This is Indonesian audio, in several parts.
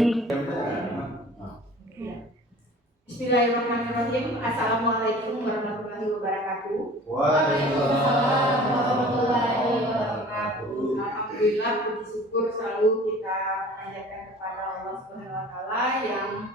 Bismillahirrahmanirrahim. Assalamualaikum warahmatullahi wabarakatuh. Waalaikumsalam warahmatullahi wabarakatuh. Alhamdulillah, puji syukur selalu kita panjatkan kepada Allah Subhanahu wa taala yang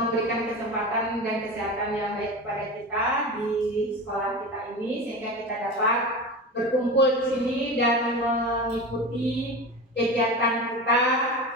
memberikan kesempatan dan kesehatan yang baik kepada kita di sekolah kita ini sehingga kita dapat berkumpul di sini dan mengikuti kegiatan kita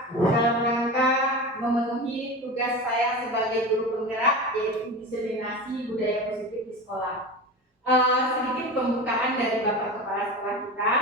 dalam rangka memenuhi tugas saya sebagai guru penggerak, yaitu diseminasi budaya positif di sekolah. Sedikit pembukaan dari Bapak Kepala Sekolah kita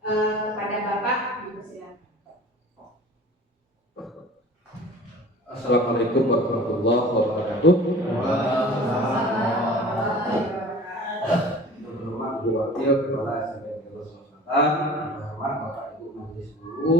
kepada Bapak, dipersilakan. Assalamualaikum warahmatullahi wabarakatuh. Terhormat Ibu Wakil Kepala SMK Selatan, terhormat Bapak Ibu Majelis Guru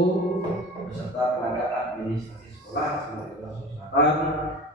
beserta tenaga administrasi sekolah SMK Selatan,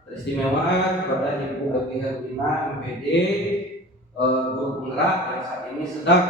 teristimewa kepada Ibu Ati Herlina MPD, guru penggerak yang saat ini sedang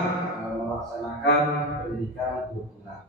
melaksanakan pendidikan guru penggerak.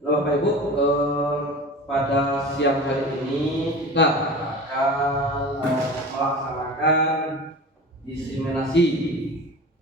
Bapak Ibu, pada siang hari ini kita akan melaksanakan diseminasi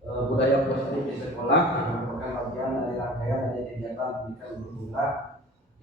budaya positif di sekolah yang merupakan bagian dari rangkaian dari kegiatan pendidikan guru penggerak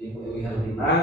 Ibu Ewi Herlina.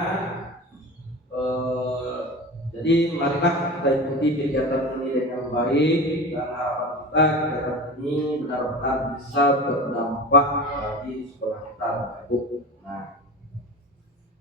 Jadi marilah kita ikuti kegiatan ini dengan baik dan harapan kita kegiatan ini benar-benar bisa berdampak bagi sekolah kita, Bapak Ibu. Nah,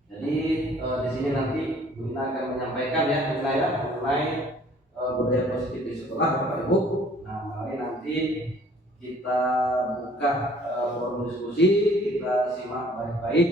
jadi di sini nanti Bu Ina akan menyampaikan mengenai budaya positif di sekolah, Bapak Ibu. Nah, mari nanti kita buka forum diskusi, kita simak baik-baik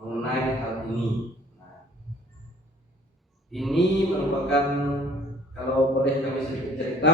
mengenai hal ini. Nah, ini merupakan, kalau boleh kami sedikit cerita,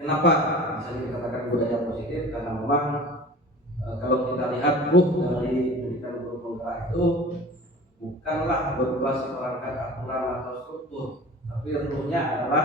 kenapa bisa dikatakan budaya positif? Karena memang kalau kita lihat ruh dari pendidikan guru penggerak itu bukanlah berupa seperangkat aturan atau struktur, tapi ruhnya adalah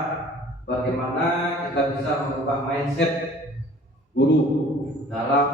bagaimana kita bisa mengubah mindset guru dalam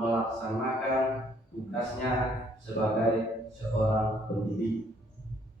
melaksanakan tugasnya sebagai seorang pendidik.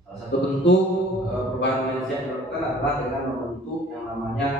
Salah satu bentuk perubahan mindset yang dilakukan adalah dengan membentuk yang namanya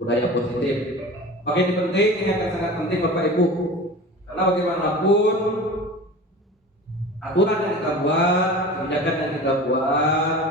budaya positif. Maka ini penting, ini akan sangat penting Bapak Ibu. Karena bagaimanapun aturan yang kita buat, kebijakan yang kita buat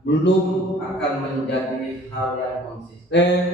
belum akan menjadi hal yang konsisten,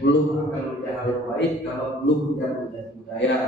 belum akan menjadi hal yang baik kalau belum menjadi budaya.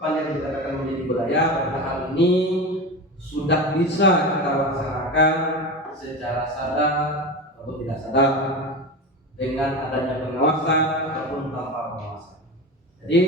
Apa yang dikatakan menjadi budaya? Pada hal ini sudah bisa kita laksanakan secara sadar atau tidak sadar dengan adanya pengawasan ataupun tanpa pengawasan. Jadi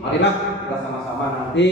marilah kita sama-sama nanti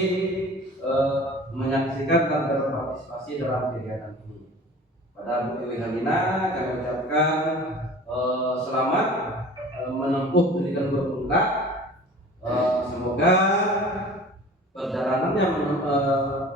menyaksikan dan berpartisipasi dalam kegiatan ini. Pada Bu Ewi Herlina kami ucapkan selamat menempuh pendidikan guru penggerak. Semoga perjalanannya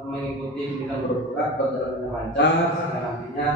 mengikuti pendidikan guru penggerak berjalan dengan lancar sehingga nantinya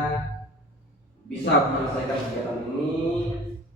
bisa menyelesaikan kegiatan ini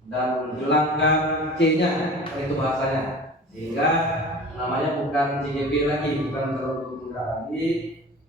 dan menghilangkan C-nya, itu bahasanya, sehingga namanya bukan CGP lagi, bukan calon guru penggerak lagi,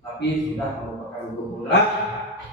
tapi sudah merupakan guru penggerak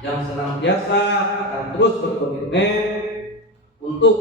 yang senantiasa akan terus berkomitmen untuk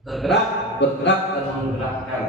bergerak dan menggerakkan.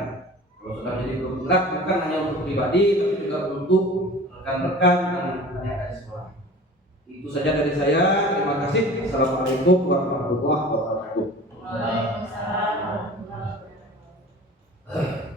Kalau sudah menjadi guru penggerak bukan hanya untuk pribadi, tapi juga untuk rekan-rekan dan lingkungan yang ada di sekolah. Itu saja dari saya. Terima kasih. Assalamualaikum warahmatullahi wabarakatuh.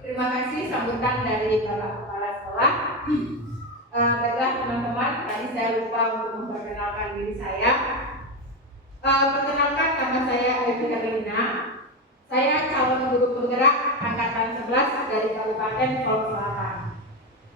Terima kasih sambutan dari Bapak Kepala Sekolah. Baiklah teman-teman, tadi saya lupa untuk memperkenalkan diri saya. Perkenalkan, nama saya Ewi Herlina. Saya calon guru penggerak angkatan 11 dari Kabupaten Solok Selatan.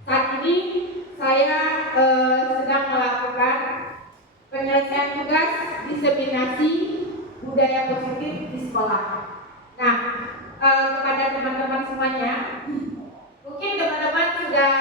Saat ini saya sedang melakukan penyelesaian tugas diseminasi budaya positif di sekolah. Nah, kepada teman-teman semuanya, mungkin teman-teman sudah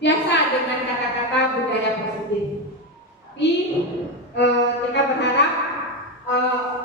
biasa dengan kata-kata budaya positif. Tapi kita berharap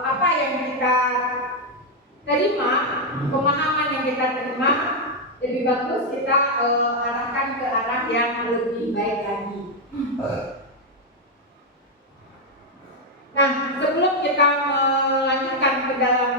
apa yang kita terima, pemahaman yang kita terima lebih bagus kita arahkan ke arah yang lebih baik lagi. Nah, sebelum kita melanjutkan ke dalam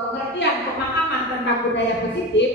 pengertian pemahaman tentang budaya positif,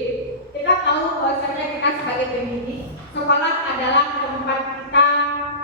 kita tahu bahwasanya kita sebagai pendidik, sekolah adalah tempat kita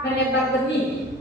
menebar benih.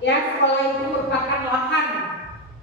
Ya, sekolah itu merupakan lahan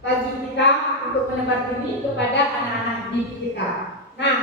bagi kita untuk menebar benih kepada anak-anak didik kita. Nah,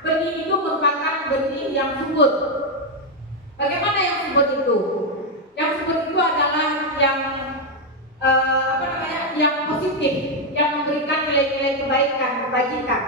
benih itu merupakan benih yang subur. Bagaimana yang subur itu? Yang subur itu adalah yang yang positif, yang memberikan nilai-nilai kebaikan, kebajikan.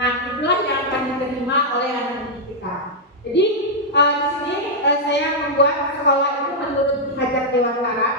Nah, itulah yang akan diterima oleh anak didik kita. Jadi di sini saya membuat sekolah itu menurut Ki Hajar Dewantara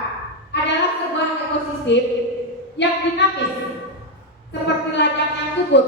adalah sebuah ekosistem yang dinamis, seperti ladang yang subur.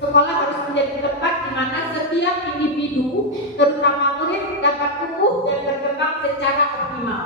Sekolah harus menjadi tempat di mana setiap individu, terutama murid, dapat tumbuh dan berkembang secara optimal.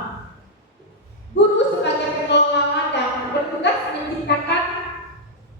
Guru sebagai pengelola ladang bertugas menciptakan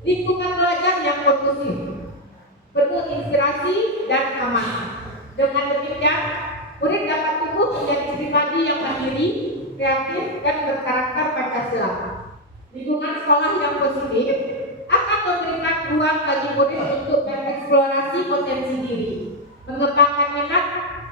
lingkungan belajar yang kondusif, penuh inspirasi dan aman. Dengan demikian, murid dapat tumbuh menjadi pribadi yang mandiri, kreatif, dan berkarakter Pancasila. Lingkungan sekolah yang positif akan memberikan ruang bagi murid untuk mengeksplorasi potensi diri, mengembangkan minat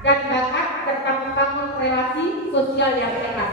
dan bakat, serta membangun relasi sosial yang sehat.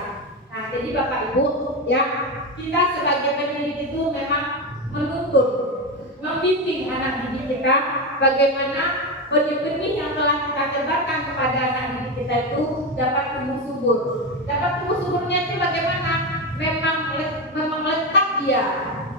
Nah, jadi Bapak Ibu, ya, kita sebagai pendidik itu memang menuntut, membimbing anak didik kita bagaimana benih-benih yang telah kita tebarkan kepada anak didik kita itu dapat tumbuh subur. Dapat tumbuh suburnya itu bagaimana? Memang letak dia,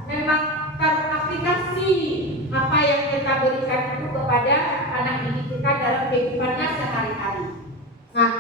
memang teraplikasi apa yang kita berikan itu kepada anak didik kita dalam kehidupannya sehari-hari. Nah,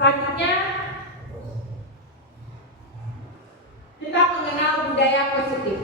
selanjutnya kita mengenal budaya positif.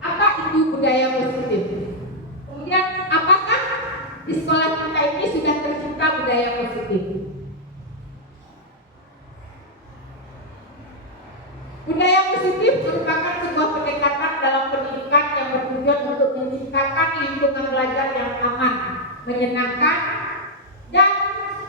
Apa itu budaya positif? Kemudian, apakah di sekolah kita ini sudah tercipta budaya positif? Budaya positif merupakan sebuah pendekatan dalam pendidikan yang bertujuan untuk menciptakan lingkungan belajar yang aman, menyenangkan, dan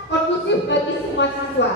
kondusif bagi semua siswa.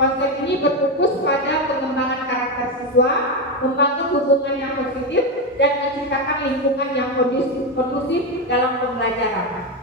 Konsep ini berfokus pada pengembangan karakter siswa, membangun hubungan yang positif, dan menciptakan lingkungan yang kondusif dalam pembelajaran.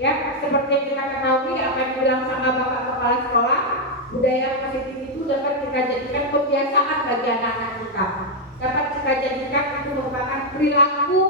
Ya, seperti yang kita ketahui, apa yang dibilang sama Bapak Kepala Sekolah, budaya positif itu dapat kita jadikan kebiasaan bagi anak-anak kita. Dapat kita jadikan itu merupakan perilaku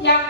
yang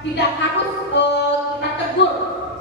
tidak harus kita tegur,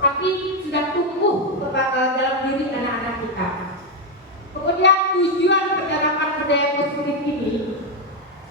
tapi sudah tumbuh dalam diri anak-anak kita. Kemudian tujuan penerapan budaya positif ini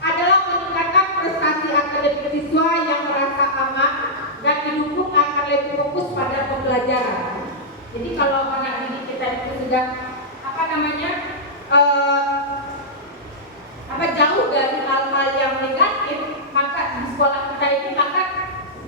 adalah meningkatkan prestasi akademik siswa yang merasa aman dan didukung akan lebih fokus pada pembelajaran. Jadi kalau anak didik kita itu sudah jauh dari hal-hal yang negatif, maka di sekolah kita ini maka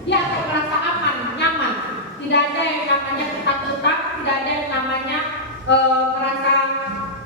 dia akan merasa aman, nyaman. Tidak ada yang namanya ketakutan, tidak ada yang namanya merasa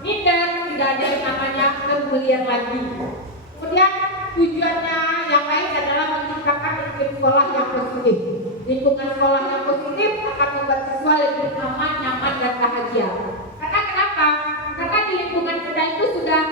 minder, tidak ada yang namanya kemuliaan lagi. Kemudian tujuannya yang lain adalah menciptakan iklim sekolah yang positif. Lingkungan sekolah yang positif akan membuat siswa lebih aman, nyaman, dan bahagia. Karena kenapa? Karena di lingkungan kita itu sudah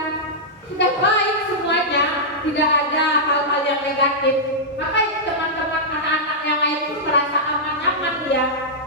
baik semuanya, tidak ada hal-hal yang negatif. Maka teman-teman anak-anak yang lain itu merasa aman, nyaman, dia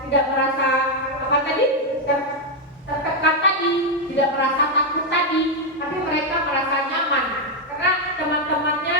tidak merasa tertekan tadi, tidak merasa takut tadi, tapi mereka merasa nyaman karena teman-temannya,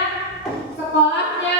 sekolahnya,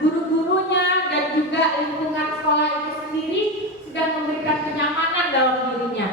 guru-gurunya, dan juga lingkungan sekolah itu sendiri sudah memberikan kenyamanan dalam dirinya.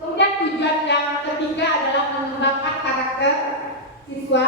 Kemudian tujuan yang ketiga adalah mengembangkan karakter siswa,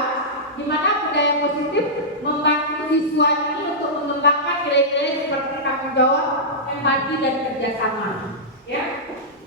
di mana budaya positif membantu siswa ini untuk mengembangkan nilai-nilai seperti tanggung jawab, empati, dan kerjasama. Ya,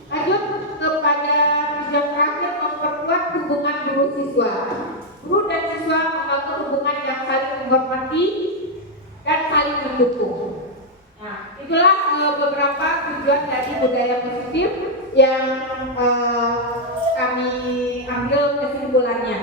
lanjut kepada tujuan terakhir, memperkuat hubungan guru siswa. Guru dan siswa membangun hubungan yang saling menghormati dan saling mendukung. Nah, itulah beberapa tujuan dari budaya positif yang kami ambil kesimpulannya.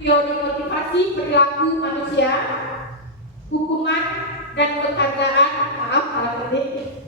teori motivasi perilaku manusia, hukuman dan penghargaan, salah ketik,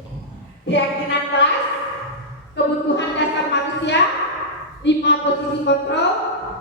keyakinan kelas, kebutuhan dasar manusia, 5 posisi kontrol,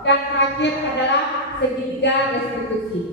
dan terakhir adalah segitiga restitusi.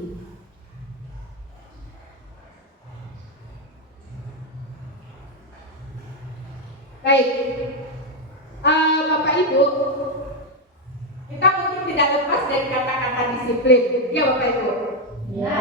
Baik, Bapak Ibu, kita mungkin tidak lepas dari kata-kata disiplin, ya Bapak Ibu. Ya.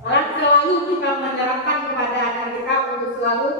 Karena selalu kita menerapkan kepada anak kita untuk selalu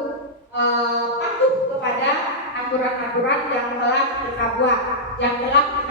patuh kepada aturan-aturan yang telah kita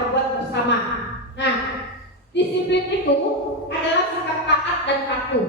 buat, bersama. Nah, disiplin itu adalah sikap taat dan patuh.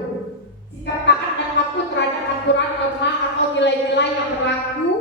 Sikap taat dan patuh terhadap aturan, norma atau nilai-nilai yang berlaku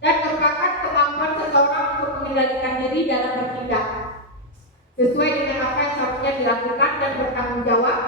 dan merupakan kemampuan seseorang untuk mengendalikan diri dalam bertindak sesuai dengan apa yang seharusnya dilakukan dan bertanggung jawab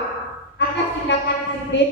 atas tindakan disiplin.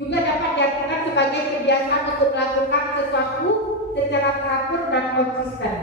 Juga dapat diartikan sebagai kebiasaan untuk melakukan sesuatu secara teratur dan konsisten.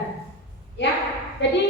Ya, jadi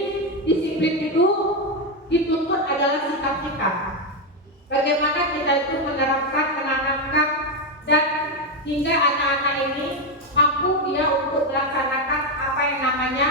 disiplin itu dituntut adalah sikap kita. Bagaimana kita itu menerapkan, menanamkan, dan hingga anak-anak ini mampu dia untuk melaksanakan apa yang namanya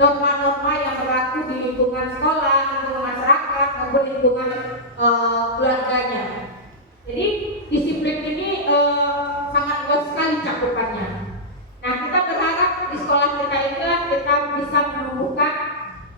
norma-norma yang berlaku di lingkungan sekolah, lingkungan masyarakat, maupun lingkungan keluarganya. Jadi disiplin ini sangat luas sekali cakupannya. Nah, kita berharap di sekolah kita inilah kita bisa menumbuhkan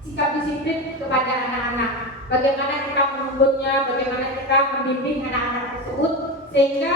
sikap disiplin kepada anak-anak. Bagaimana kita menuntutnya, bagaimana kita membimbing anak-anak tersebut sehingga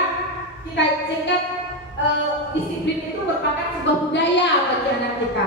disiplin itu merupakan sebuah budaya bagi anak kita.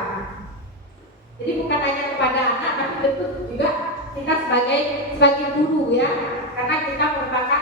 Jadi bukan hanya kepada anak, tapi tentu juga kita sebagai guru ya, karena kita merupakan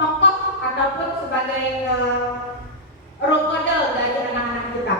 tokoh ataupun sebagai role model dari anak-anak kita.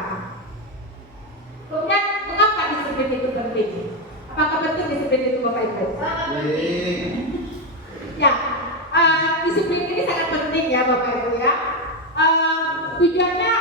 Kemudian mengapa disiplin itu penting? Apakah penting disiplin itu Bapak Ibu? Ya, disiplin ini sangat penting ya Bapak Ibu ya. Tujuannya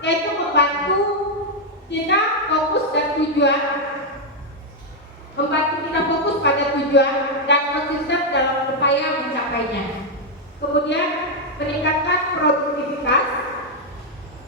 yaitu membantu kita fokus dan tujuan, membantu kita fokus pada tujuan dan konsisten dalam upaya mencapainya. Kemudian meningkatkan produktivitas.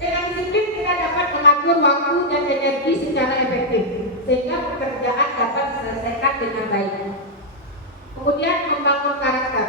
Dengan disiplin kita dapat mengatur waktu dan energi secara efektif sehingga pekerjaan dapat diselesaikan dengan baik. Kemudian membangun karakter.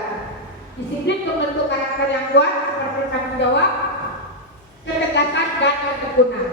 Disiplin membentuk karakter yang kuat seperti tanggung jawab, ketegasan dan ketekunan.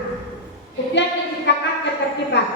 Kemudian menciptakan ketertiban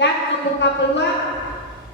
dan membuka peluang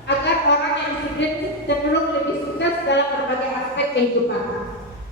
agar orang yang disiplin cenderung lebih sukses dalam berbagai aspek kehidupan.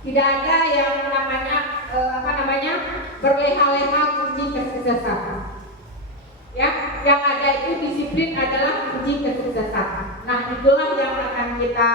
Tidak ada yang namanya berleha-leha kunci kesuksesan. Ya, yang ada itu disiplin adalah kunci kesuksesan. Nah, itulah yang akan kita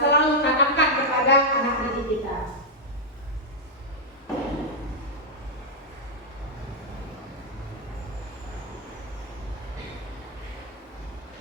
selalu tanamkan kepada anak didik kita.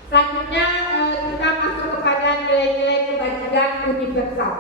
Selanjutnya kita masuk kepada nilai-nilai kebajikan universal.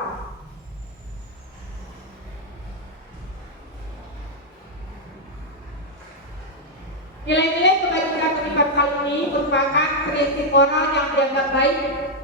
Nilai-nilai kebajikan universal ini merupakan prinsip moral yang dianggap baik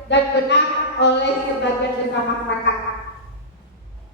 dan benar oleh sebagian besar masyarakat.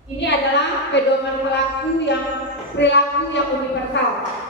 Ini adalah pedoman perilaku yang universal,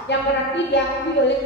yang berarti diakui oleh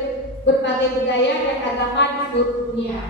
berbagai budaya dan agama di seluruh dunia.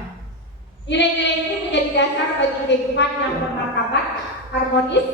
Nilai-nilai ini menjadi dasar bagi kehidupan yang bermartabat, harmonis,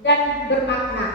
dan bermakna.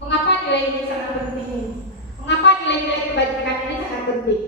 Mengapa nilai ini sangat penting? Mengapa nilai-nilai kebajikan ini sangat penting?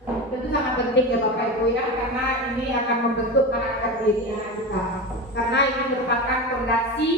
Tentu sangat penting ya Bapak Ibu ya, karena ini akan membentuk karakter diri anak kita. Karena ini merupakan fondasi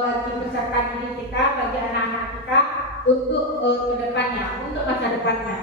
bagi peserta didik kita, bagi anak-anak kita untuk kedepannya, untuk masa depannya,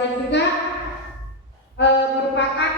dan juga merupakan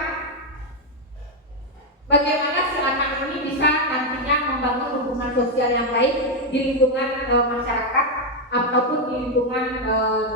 bagaimana si anak ini bisa nantinya membangun hubungan sosial yang baik di lingkungan masyarakat ataupun di lingkungan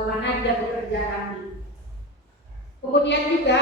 mana dia bekerja nanti. Kemudian juga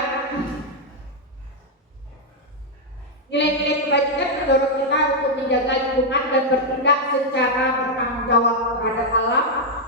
nilai-nilai kebajikan mendorong kita untuk menjaga lingkungan dan bertindak secara bertanggung jawab terhadap alam,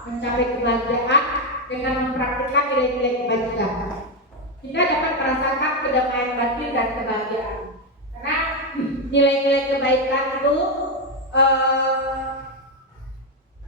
mencapai kebahagiaan dengan mempraktikkan nilai-nilai kebajikan. kita dapat merasakan kedamaian batin dan kebahagiaan. Karena nilai-nilai kebaikan itu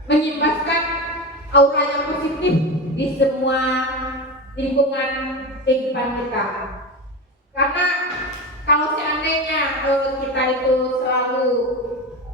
menyimpaskan aura yang positif di semua lingkungan kehidupan kita. Karena kalau seandainya kita itu selalu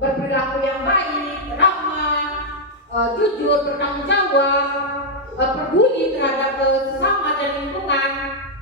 berperilaku yang baik, ramah, jujur, bertanggung jawab, peduli terhadap sesama dan lingkungan,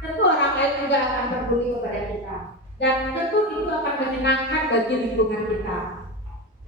tentu orang lain juga akan peduli kepada kita. Dan tentu itu akan menyenangkan bagi lingkungan kita.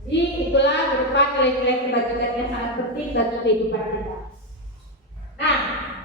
Jadi itulah berupa nilai-nilai kebajikan yang sangat penting bagi kehidupan kita. Nah,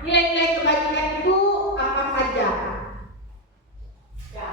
nilai-nilai kebajikan itu apa saja? Ya,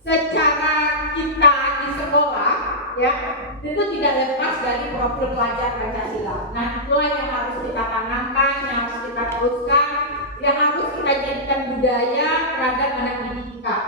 secara kita di sekolah, ya, itu tidak lepas dari profil pelajar Pancasila. Nah, itulah yang harus kita tanamkan, yang harus kita teruskan, yang harus kita jadikan budaya terhadap anak didik kita.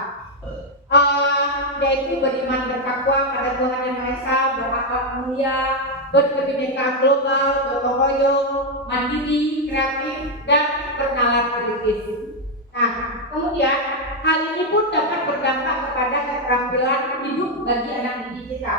Yaitu beriman bertakwa pada Tuhan Yang Maha Esa, berakhlak mulia, berkebinekaan global, gotong royong, mandiri, kreatif, dan bernalar kritis. Nah, kemudian hal ini pun dapat berdampak kepada keterampilan hidup bagi anak didik kita,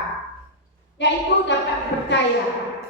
yaitu dapat dipercaya,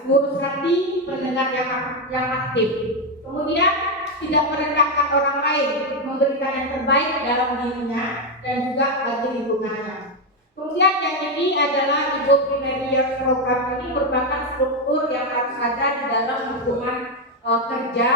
ngurus hati, pendengar yang aktif, kemudian tidak merendahkan orang lain, memberikan yang terbaik dalam dirinya dan juga bagi lingkungannya. Kemudian yang ini adalah Ibu Primary Years Program ini merupakan struktur yang harus ada di dalam lingkungan kerja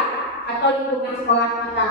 atau lingkungan sekolah kita,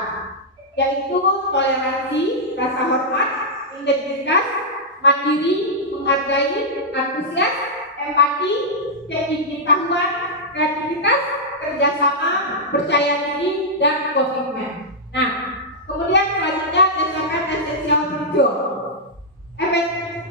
yaitu toleransi, rasa hormat, integritas, mandiri, menghargai, antusias, empati, pengetahuan, kreativitas, kerjasama, percaya diri, dan komitmen. Nah, kemudian selanjutnya berdasarkan esensial tujuh,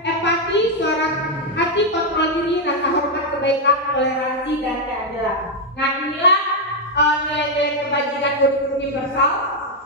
empati, suara hati, kontrol diri, rasa hormat, kebaikan, toleransi, dan keadilan. Nah, inilah nilai-nilai kebajikan universal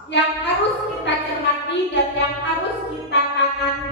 yang harus kita cermati dan yang harus kita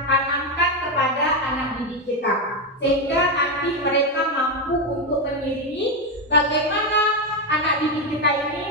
tanamkan kepada anak didik kita, sehingga nanti mereka mampu untuk mengiringi bagaimana anak didik kita ini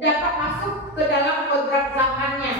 dapat masuk ke dalam program zamannya.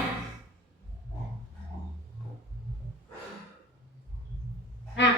Nah,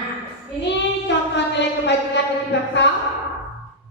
ini contoh nilai kebajikan universal,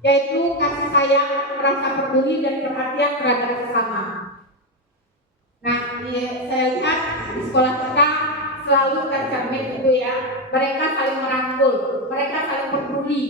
yaitu kasih sayang, rasa peduli, dan perhatian terhadap sesama. Nah, saya lihat di sekolah kita selalu tercermin itu ya, mereka saling merangkul, mereka saling peduli,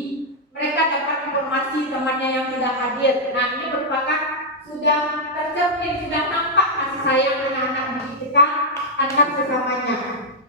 mereka dapat informasi temannya yang tidak hadir. Nah, ini merupakan sudah tercermin, sudah nampak kasih sayang anak-anak didik kita antar sesamanya.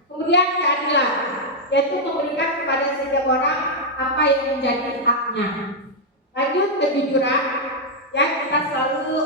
Kemudian keadilan, yaitu memberikan kepada setiap orang apa yang menjadi haknya. Lanjut kejujuran, ya, kita selalu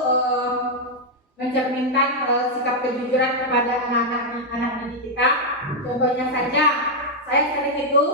mencerminkan sikap kejujuran kepada anak didik kita. Contohnya saja, saya sering itu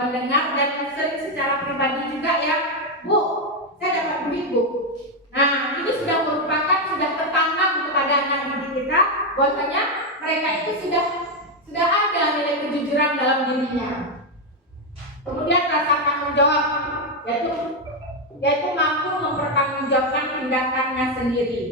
mendengar dan sering secara pribadi juga ya, Bu, saya dapat duit Bu. Nah, ini sudah merupakan, sudah tertanam kepada anak didik kita, bahwasanya mereka itu sudah ada nilai kejujuran dalam dirinya. Kemudian rasa tanggung jawab, yaitu mampu mempertanggungjawabkan tindakannya sendiri.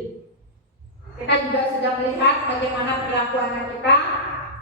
Kita juga sudah melihat bagaimana perilaku anak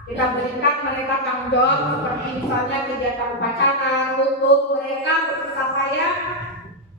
kita berikan mereka tanggung jawab, seperti misalnya kegiatan upacara, tutup, mereka bersusah payah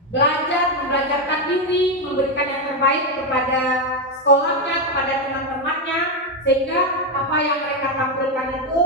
belajarkan diri, memberikan yang terbaik kepada sekolahnya, kepada teman-temannya, sehingga apa yang mereka tampilkan itu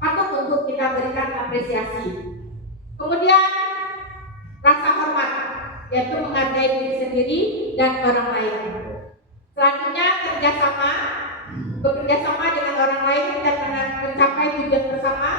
patut untuk kita berikan apresiasi. Kemudian rasa hormat, yaitu menghargai diri sendiri dan orang lain. Selanjutnya bekerja sama dengan orang lain dan mencapai tujuan bersama.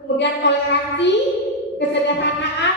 Kemudian toleransi, kesederhanaan,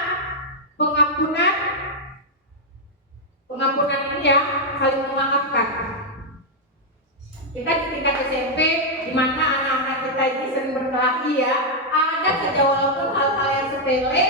pengampunan ini ya, saling memaafkan. Kita di tingkat SMP, di mana anak-anak kita ini sering berkelahi ya, ada saja walaupun hal-hal yang sepele,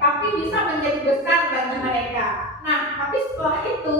tapi bisa menjadi besar bagi mereka. Nah, tapi setelah itu,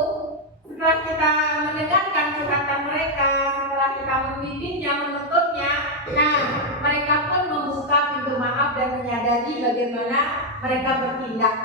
setelah kita mendengarkan curhatan mereka, setelah kita membimbingnya, menuntutnya, nah, mereka pun membuka pintu maaf dan menyadari bagaimana mereka bertindak.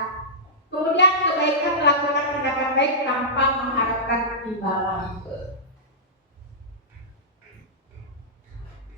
Kemudian kebaikan melakukan tindakan baik tanpa mengharapkan imbalan.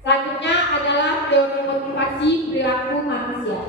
Selanjutnya adalah teori motivasi perilaku manusia.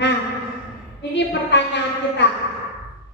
Nah, ini pertanyaan kita.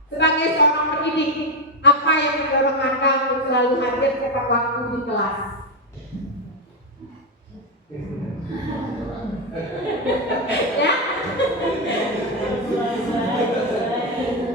Sebagai seorang pendidik, apa yang mendorong Anda untuk selalu hadir tepat waktu di kelas? Ya?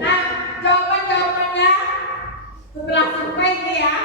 Nah, jawabannya setelah survei ini ya.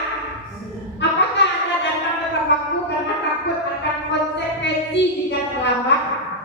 Apakah Anda datang tepat waktu karena takut akan konsekuensi jika terlambat?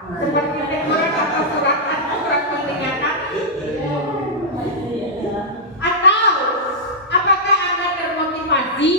Seperti teguran atau surat peringatan? Atau apakah Anda termotivasi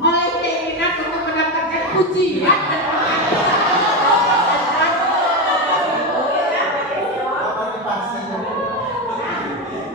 oleh keinginan untuk mendapatkan pujian dan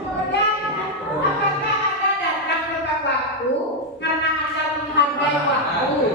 kemudian apakah Anda datang tepat waktu karena Anda menghargai waktu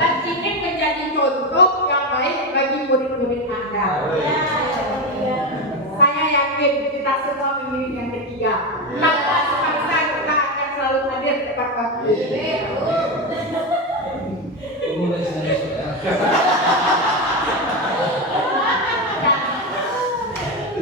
dan ingin menjadi contoh yang baik bagi murid-murid Anda? Saya yakin kita semua memilih yang ketiga. Tanpa sepaksa kita akan selalu hadir tepat waktu.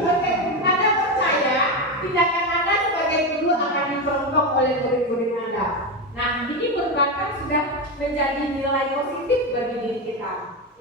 Oke, Anda percaya tindakan Anda sebagai guru akan dicontoh oleh murid-murid Anda. Nah, ini merupakan sudah menjadi nilai positif bagi diri kita,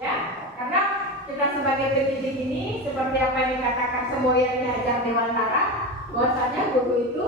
ya. Karena kita sebagai pendidik ini seperti apa yang dikatakan semboyan Ki Hajar Dewantara, bahwasanya guru itu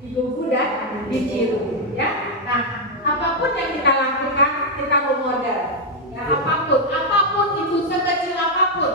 digugu dan ditiru, ya. Nah, apapun yang kita lakukan kita memodel, ya, apapun itu sekecil apapun,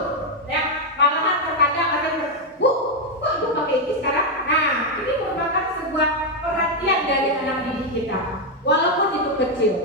ya. Malahan terkadang ada kok ibu pakai ini sekarang. Nah, ini merupakan sebuah perhatian dari anak didik kita, walaupun itu kecil.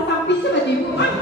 Sapi sebagai ibu kan.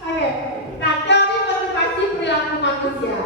Oke, nah teori motivasi perilaku manusia.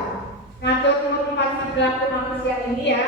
Nah teori motivasi perilaku manusia ini ya,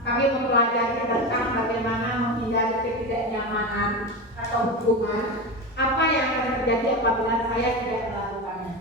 kami mempelajari tentang bagaimana menghindari ketidaknyamanan atau hubungan apa yang akan terjadi apabila saya tidak melakukannya.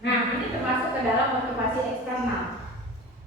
Nah ini termasuk ke dalam motivasi eksternal,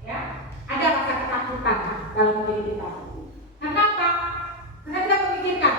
ya. Ada rasa ketakutan dalam diri kita. Karena apa? Karena kita memikirkan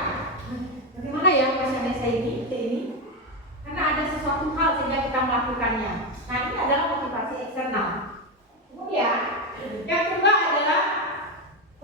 bagaimana ya pasien saya ini, karena ada sesuatu hal sehingga kita melakukannya. Nah ini adalah motivasi eksternal. Kemudian yang kedua adalah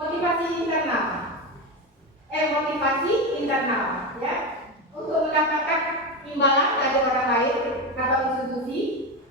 motivasi internal. Motivasi internal, ya, untuk mendapatkan imbalan dari orang lain atau institusi.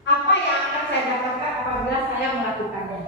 Apa yang akan saya dapatkan apabila saya melakukannya?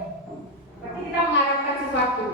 Berarti kita mengharapkan sesuatu.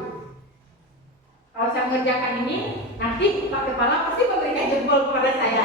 Kalau saya mengerjakan ini, nanti Pak Kepala pasti memberikan jempol kepada saya.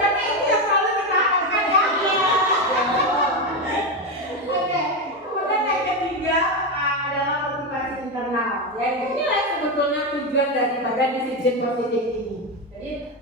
Karena itu yang selalu kita harapkan ya. Oke, kemudian yang ketiga adalah motivasi internal. Ya, inilah sebetulnya tujuan daripada disiplin positif ini. Jadi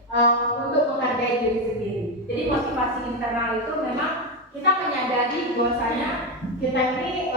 untuk menghargai diri sendiri. Jadi motivasi internal itu memang kita menyadari bahwasanya kita ini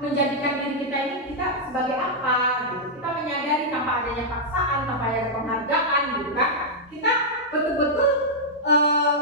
menjadikan diri kita ini kita sebagai apa gitu. Kita menyadari tanpa adanya paksaan, tanpa ada penghargaan gitu kan. Kita betul-betul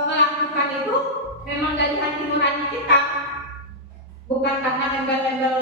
melakukan itu memang dari hati nurani kita. Bukan karena embel-embel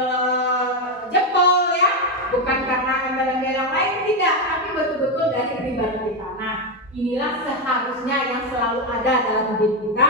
jempol ya, bukan karena embel-embel yang lain, tidak, tapi betul-betul dari pribadi kita. Nah, inilah seharusnya yang selalu ada dalam diri kita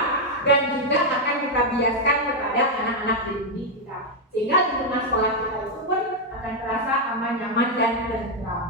dan juga akan kita biaskan kepada anak-anak didik kita. Sehingga lingkungan sekolah kita itu pun akan terasa aman, nyaman dan tentram.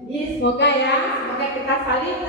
Jadi semoga kita saling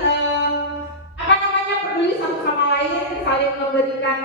peduli satu sama lain, saling memberikan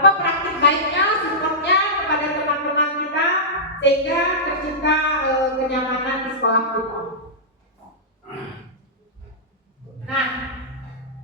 praktik baiknya, supportnya kepada teman-teman kita sehingga tercipta kenyamanan di sekolah kita. Nah,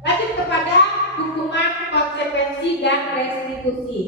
lanjut kepada hukuman, konsekuensi dan restitusi.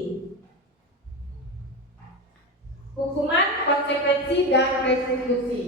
Hukuman, konsekuensi dan restitusi.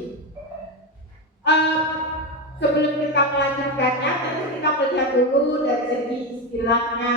sebelum kita melanjutkannya, tentu kita melihat dulu dari segi istilahnya,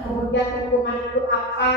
kemudian hukuman itu apa,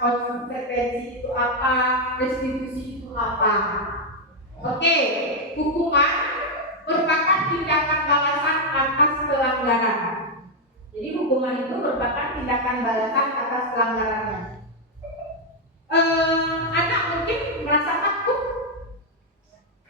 konsekuensi itu apa, restitusi itu apa. Oke, hukuman merupakan tindakan balasan atas pelanggaran. Jadi hukuman itu merupakan tindakan balasan atas pelanggarannya. Anak mungkin merasa takut,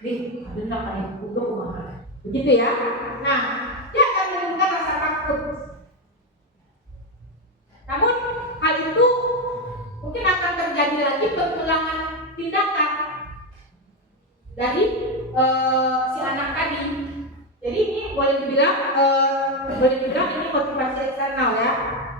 ada namanya untuk kumaha, begitu ya. Nah, dia akan menimbulkan rasa takut. Namun hal itu mungkin akan terjadi lagi pengulangan tindakan dari si anak tadi. Jadi ini boleh dibilang ini motivasi eksternal ya,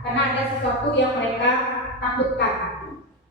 karena ada sesuatu yang mereka takutkan.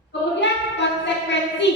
Kemudian konsekuensi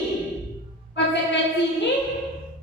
ini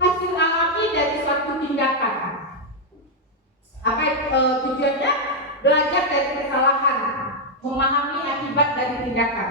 hasil alami dari suatu tindakan. Apa tujuannya? Belajar dari kesalahan, memahami akibat dari tindakan.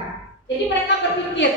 Jadi mereka berpikir,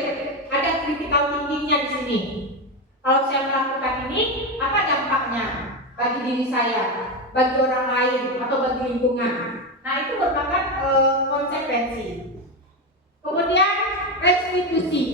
ada critical thinking-nya di sini. Kalau saya melakukan ini, apa dampaknya bagi diri saya, bagi orang lain, atau bagi lingkungan? Nah, itu merupakan konsekuensi. Kemudian restitusi.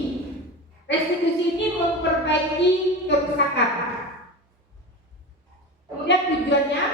Restitusi ini memperbaiki kerusakan. Kemudian tujuannya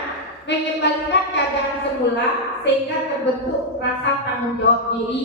mengembalikan keadaan semula sehingga terbentuk rasa tanggung jawab diri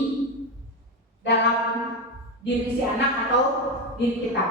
dalam diri si anak atau diri kita.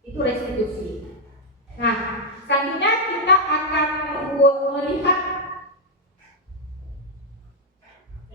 Itu restitusi. Nah, selanjutnya kita akan melihat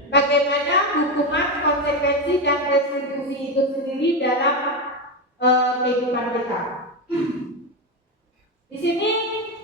bagaimana hukuman, konsekuensi, dan restitusi itu sendiri dalam kehidupan kita. Di sini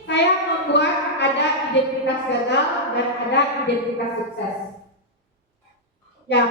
saya membuat ada identitas gagal dan ada identitas sukses. Ya,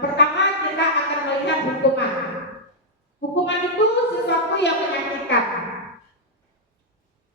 pertama kita akan melihat hukuman. Hukuman itu sesuatu yang menyakitkan,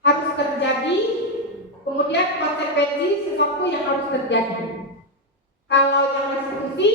harus terjadi. Kemudian konsekuensi sesuatu yang harus terjadi. Kalau yang restitusi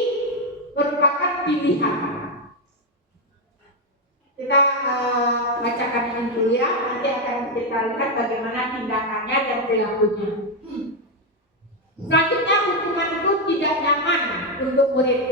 merupakan pilihan. Kita bacakan ini dulu ya, nanti akan kita lihat bagaimana tindakannya dan perilakunya. Selanjutnya, hukuman itu tidak nyaman untuk murid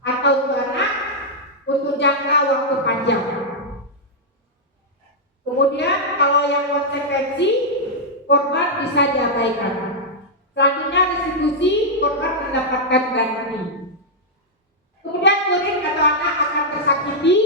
atau untuk anak untuk jangka waktu panjang. Kemudian kalau yang konsekuensi, korban bisa diabaikan. Selanjutnya restitusi, korban mendapatkan ganti. Kemudian murid atau anak akan tersakiti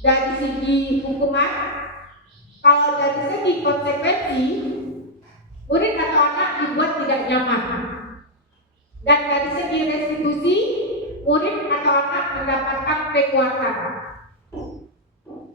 dari segi hukuman. Kalau dari segi konsekuensi, murid atau anak dibuat tidak nyaman. Dan dari segi restitusi, murid atau anak mendapatkan penguatan.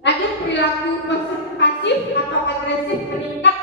Lanjut, perilaku pasif atau agresif meningkat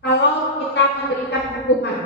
kalau kita memberikan hukuman.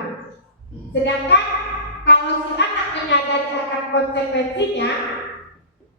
Sedangkan kalau si anak menyadari akan konsekuensinya,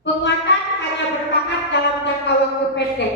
penguatan hanya bertahan dalam jangka waktu pendek,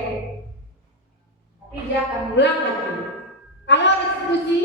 tapi dia akan ulang lagi. Kalau restitusi,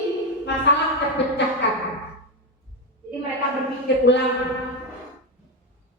masalah terpecahkan, jadi mereka berpikir ulang.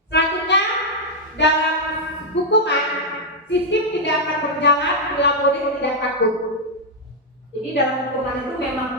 Selanjutnya, dalam hukuman, sistem tidak akan berjalan bila murid tidak takut. Jadi dalam hukuman itu memang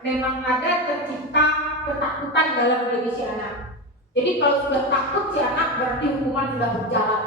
memang ada tercipta ketakutan dalam diri si anak. Jadi kalau sudah takut si anak, berarti hukuman sudah berjalan.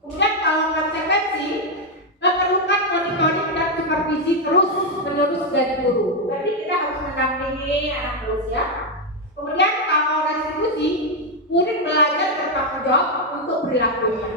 Kemudian kalau konsekuensi, memerlukan monitoring dan supervisi terus menerus dari guru. Berarti kita harus mendampingi anak terus ya. Kemudian kalau restitusi, murid belajar bertanggung jawab untuk perilakunya.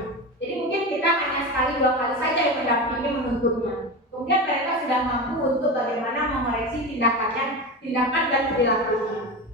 Jadi mungkin kita hanya sekali dua kali saja yang mendampingi menuntunnya. Kemudian mereka sudah mampu untuk bagaimana mengoreksi tindakan dan perilakunya.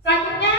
Selanjutnya,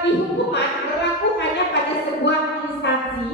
di hukuman berlaku hanya pada sebuah instansi,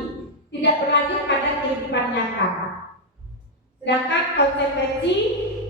tidak berlanjut pada kehidupan nyata. Sedangkan konsekuensi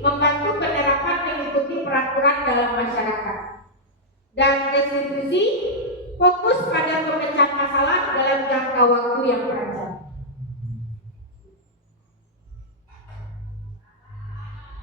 membantu penerapan mengikuti peraturan dalam masyarakat. Dan restitusi fokus pada pemecahan masalah dalam jangka waktu yang panjang.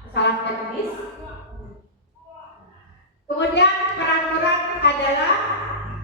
Masalah teknis. Kemudian peraturan adalah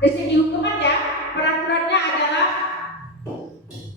dari segi hukuman ya, peraturannya adalah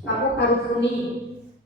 kamu harus ini,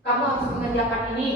kamu harus mengerjakan ini,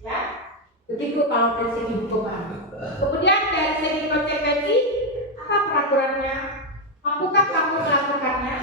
ya. Begitu kalau dari segi hukuman. Kemudian dari segi konsekuensi, apa peraturannya? Mampukah kamu melakukannya?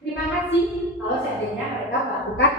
Terima kasih kalau seandainya mereka melakukan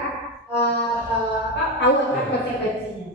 tahu akan konsekuensinya.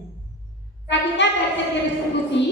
Selanjutnya dari segi restitusi,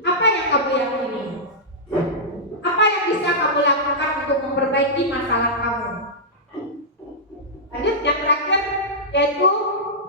apa yang kamu yakini? Apa yang bisa kamu lakukan untuk memperbaiki masalah kamu? Lanjut yang terakhir, yaitu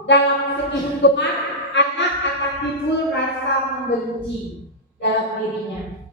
dalam segi hukuman, anak akan timbul rasa membenci dalam dirinya.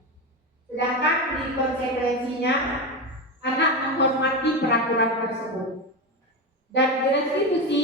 Sedangkan di konsekuensinya, anak menghormati peraturan tersebut. Dan di restitusi,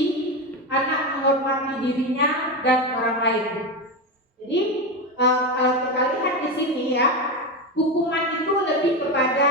anak menghormati dirinya dan orang lain. Jadi kalau kita lihat di sini ya, hukuman itu lebih kepada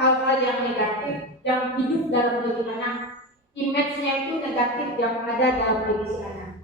hal-hal yang negatif yang hidup dalam diri anak. Image-nya itu negatif yang ada dalam diri si anak.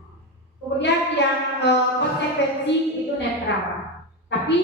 Kemudian yang konsekuensi itu netral, tapi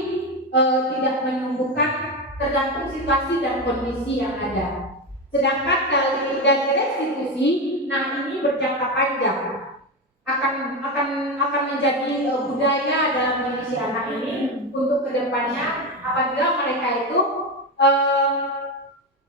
tidak menumbuhkan, tergantung situasi dan kondisi yang ada. Sedangkan dari restitusi, nah ini berjangka panjang, akan menjadi budaya dalam diri si anak ini untuk kedepannya apabila mereka itu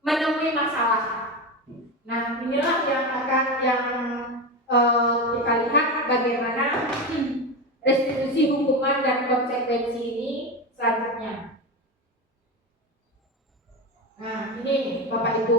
menemui masalah. Nah inilah yang kita lihat bagaimana restitusi hukuman dan konsekuensi ini selanjutnya. Nah ini Bapak Ibu,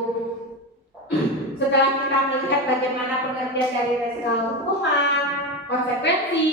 setelah kita melihat bagaimana pengertian dari hukuman, konsekuensi,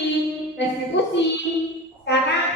restitusi, sekarang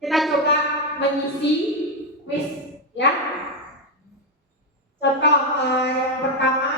kita coba mengisi quiz ya. Contoh yang pertama,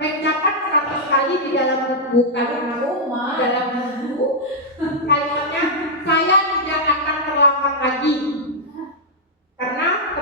mencatat 100 kali di dalam buku kalimatnya saya tidak akan terlambat lagi. Karena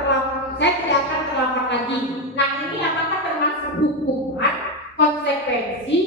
saya tidak akan terlambat lagi. Nah ini apakah termasuk hukuman, konsekuensi,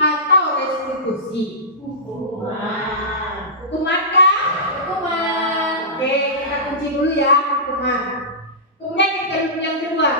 atau restitusi? Hukuman kah? Hukuman. Oke, kita kunci dulu ya, hukuman. Kemudian yang kedua,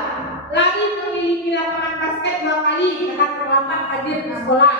lari mengelilingi lapangan basket 2 kali karena terlambat hadir di sekolah.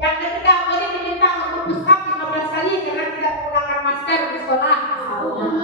Yang ketiga, murid diminta untuk push up 15 kali karena tidak menggunakan masker di sekolah. Hukuman.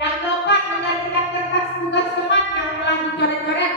Yang keempat, menggantikan kertas tugas teman yang telah dicoret-coret.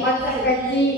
Konsekuensi.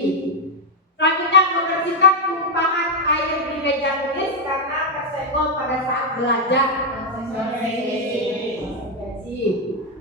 Selanjutnya, membersihkan tumpahan air di meja tulis karena tersenggol pada saat belajar. Konsekuensi.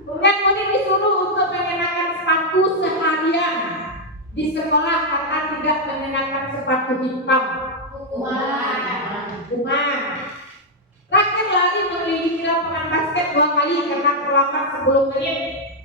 Kemudian murid disuruh untuk mengenakan sepatu seharian di sekolah karena tidak mengenakan sepatu hitam. Hukuman. Terakhir, lari mengelilingi lapangan basket 2 kali karena terlambat 10 menit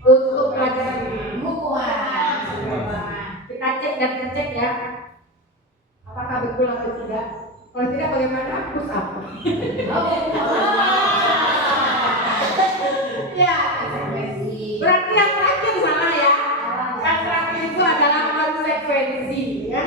untuk pelajaran. Hukuman. Kita cek dan ngecek ya, apakah betul atau tidak. Kalau tidak bagaimana? Push up. Ya, berarti yang terakhir salah ya. Yang terakhir itu adalah konsekuensi ya.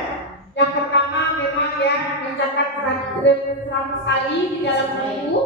Yang pertama memang ya, mencatat 100 kali di dalam buku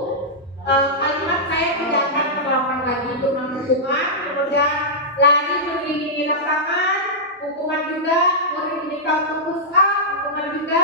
kalimat saya tidak akan terlambat lagi, itu hukuman. Kemudian lari mengelilingi lapangan, hukuman juga. Murid diminta untuk push up, hukuman juga.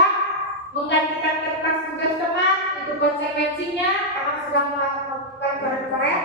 Menggantikan kertas tugas teman, itu konsekuensinya karena sudah melakukan coret-coret.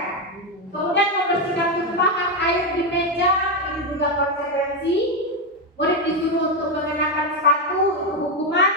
Kemudian membersihkan tumpahan air di meja, itu juga konsekuensi. Murid disuruh untuk mengenakan sepatu, itu hukuman.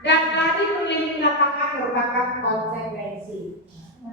Dan lari mengelilingi lapangan merupakan konsekuensi.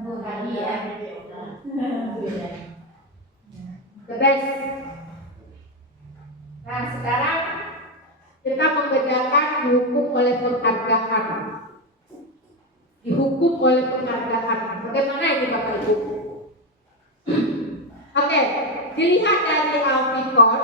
Tadi ya. The best. Nah sekarang kita membedakan dihukum oleh penghargaan. Dihukum oleh penghargaan. Bagaimana ini Bapak Ibu? Oke, dilihat dari Alfikor,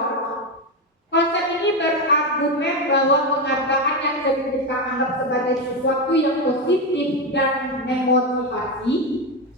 konsep ini berargumen bahwa penghargaan yang sering kita anggap sebagai sesuatu yang positif dan memotivasi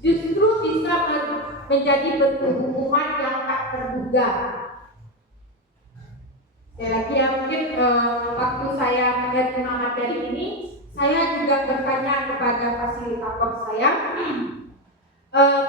justru bisa menjadi bentuk hukuman yang tak terduga. Sekali lagi ya, mungkin waktu saya menerima materi ini, saya juga bertanya kepada fasilitator saya,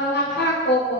mengapa kok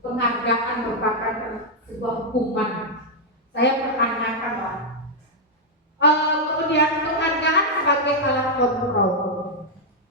penghargaan sebuah hukuman. Saya pertanyakan lah. Kemudian penghargaan sebagai alat kontrol.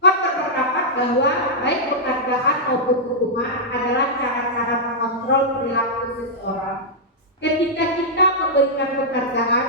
Kok berpendapat bahwa baik penghargaan maupun hukuman adalah cara-cara mengontrol perilaku seseorang. Ketika kita memberikan penghargaan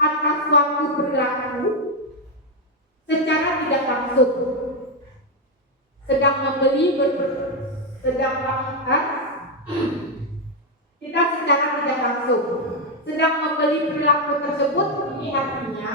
atas suatu perilaku secara tidak langsung, sedang kita secara tidak langsung sedang membeli perilaku tersebut, ini artinya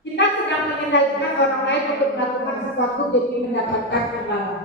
kita sedang mengendalikan orang lain untuk melakukan sesuatu demi mendapatkan imbalan.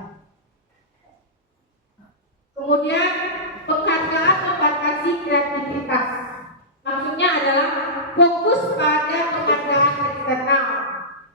Kemudian penghargaan membatasi kreativitas. Maksudnya adalah fokus pada penghargaan eksternal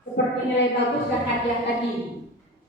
seperti nilai bagus dan hadiah tadi.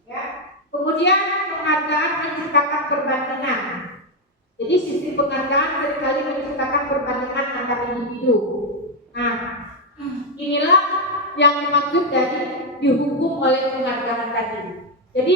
Ya. Kemudian penghargaan menciptakan perbandingan. Jadi sistem penghargaan seringkali menciptakan perbandingan antar individu. Nah, inilah yang dimaksud dari dihukum oleh penghargaan tadi. Jadi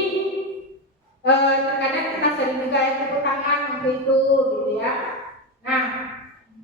terkadang kita sering juga tepuk tangan untuk itu, gitu ya. Nah,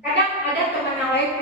kadang ada teman yang lain,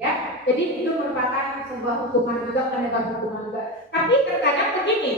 ya. Jadi itu merupakan sebuah hukuman juga, penegak hukuman juga. Tapi terkadang begini,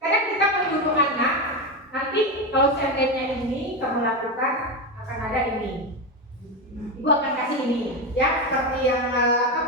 kadang kita menuduh anak, nanti kalau seandainya ini kamu lakukan akan ada ini, ibu akan kasih ini, ya, seperti yang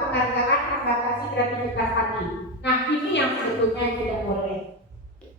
penghargaan membatasi kreativitas tadi. Nah, ini yang sebetulnya tidak boleh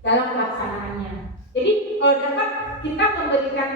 dalam pelaksanaannya. Jadi kalau dapat kita memberikan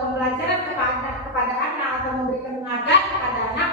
pembelajaran kepada anak atau memberikan penghargaan kepada anak,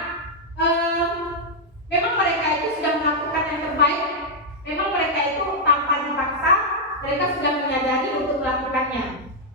memang mereka itu sudah melakukan yang terbaik. Memang mereka itu tanpa dipaksa, mereka sudah menyadari untuk melakukannya.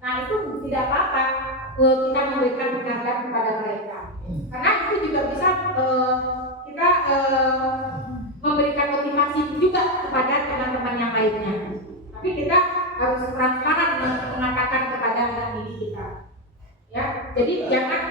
Nah, itu tidak apa-apa kita memberikan penghargaan kepada mereka, karena itu juga bisa kita memberikan motivasi juga kepada teman-teman yang lainnya. Tapi kita harus transparan mengatakan kepada anak didik kita, ya. Jadi jangan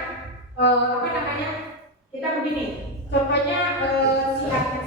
kita begini. Contohnya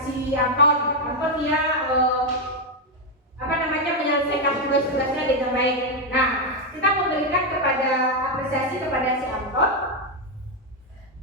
si Anton dia menyelesaikan tugas-tugasnya dengan baik. Nah, kita memberikan kepada apresiasi kepada si Anton,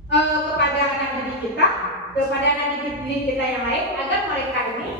kepada anak didik kita, kepada anak didik kita yang lain, agar mereka ini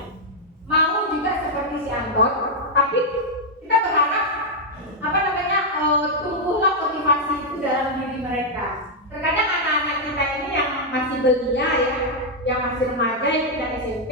mau juga seperti si Anton. Tapi kita berharap tumbuhlah motivasi itu dalam diri mereka. Terkadang anak-anak kita ini yang masih belia, ya, yang masih remaja, yang SMP,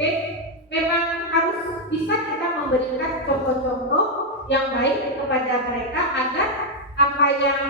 memang harus bisa kita memberikan contoh-contoh yang baik kepada mereka agar apa yang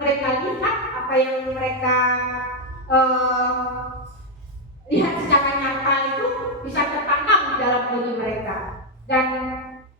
mereka lihat, apa yang mereka lihat secara nyata itu bisa tertanam di dalam diri mereka. Dan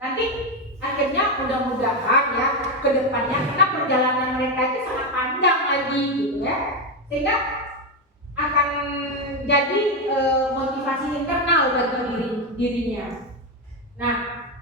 nanti akhirnya mudah-mudahan ya ke depannya karena perjalanan mereka itu sangat panjang lagi, gitu ya, sehingga akan jadi motivasi internal bagi dirinya. Nah,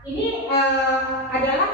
ini adalah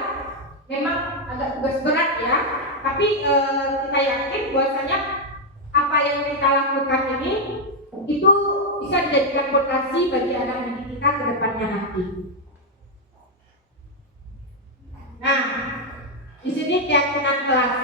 memang agak tugas berat ya, tapi kita yakin bahwasanya apa yang kita lakukan ini itu bisa dijadikan fondasi bagi anak didik kita ke depannya nanti. Nah, di sini keyakinan kelas.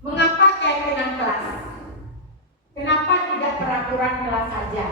Mengapa keyakinan kelas? Kenapa tidak peraturan kelas saja?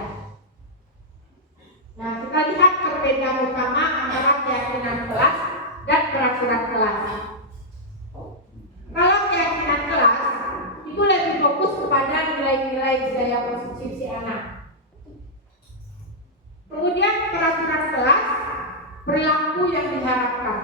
Nah, kita lihat perbedaan utama antara keyakinan kelas dan peraturan kelas. Kalau keyakinan kelas itu lebih fokus kepada nilai-nilai budaya positif si anak. Kemudian peraturan kelas perilaku yang diharapkan,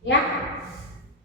ya,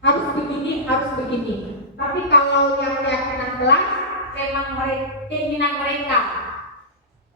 harus begini, harus begini. Tapi kalau yang keyakinan kelas memang keinginan mereka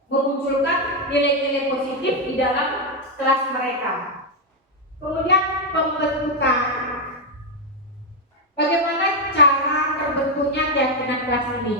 memunculkan nilai-nilai positif di dalam kelas mereka. Kemudian pembentukan, bagaimana cara terbentuknya keyakinan kelas ini.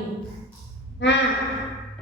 Nah,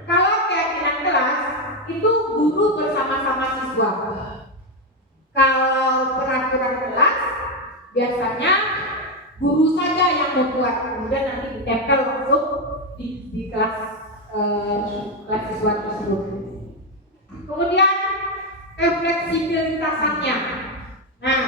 kalau keyakinan kelas itu guru bersama-sama siswa. Kalau peraturan kelas biasanya guru saja yang membuat, kemudian nanti ditempel langsung di kelas siswa tersebut. Kemudian fleksibilitas lintasannya. Nah,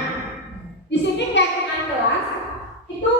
di sini keyakinan kelas itu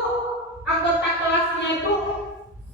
anggota kelasnya itu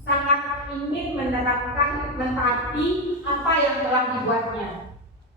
sangat ingin menerapkan, mentaati apa yang telah dibuatnya.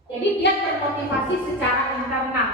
Jadi dia termotivasi secara internal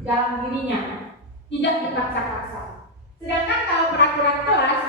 dalam dirinya, tidak dipaksa-paksa. Sedangkan kalau peraturan kelas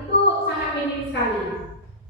itu sangat minim sekali,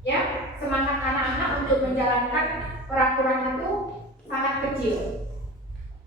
ya, semangat anak-anak untuk menjalankan peraturan itu sangat kecil.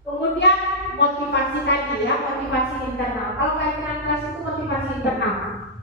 Kemudian motivasi tadi, ya, motivasi internal. Kalau keyakinan kelas itu motivasi internal,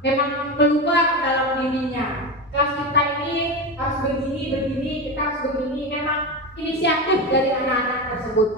memang keluar dalam dirinya. Kelas kita ini harus begini, kita harus begini. Memang inisiatif dari anak-anak tersebut.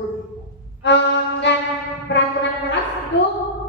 Dan peraturan kelas itu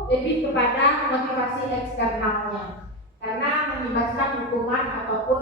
lebih kepada motivasi eksternalnya, karena menyebabkan hukuman ataupun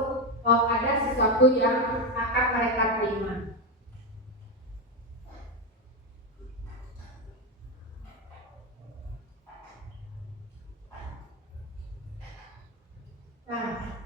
ada sesuatu yang akan mereka terima. Nah,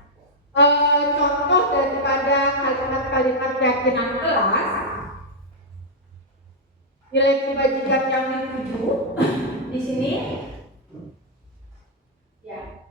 contoh daripada kalimat-kalimat keyakinan kelas, nilai kebajikan yang dituju di sini, ya.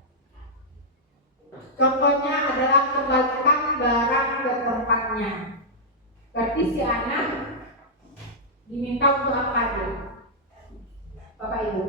Contohnya adalah kembalikan barang ke tempatnya. Berarti si anak diminta untuk apa dia? Bapak Ibu,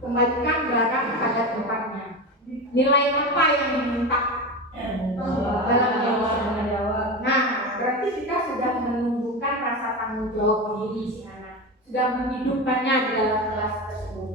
kembalikan barang pada tempatnya. Nilai apa yang diminta dalam jawab? Nah, berarti kita sudah menumbuhkan rasa tanggung jawab diri si anak, sudah menghidupkannya di dalam kelas tersebut.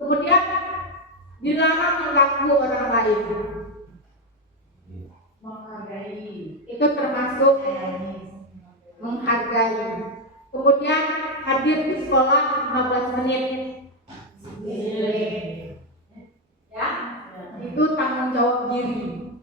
Kemudian dilarang mengganggu orang lain. Menghargai, itu termasuk menghargai. Kemudian hadir di sekolah 15 menit. Ya, itu tanggung jawab diri.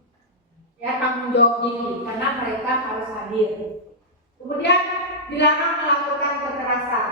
Ya, tanggung jawab diri karena mereka harus hadir. Kemudian dilarang melakukan kekerasan.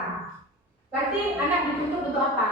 Berarti anak dituntut untuk apa?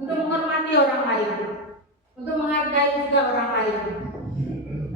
Untuk menghormati orang lain, untuk menghargai juga orang lain.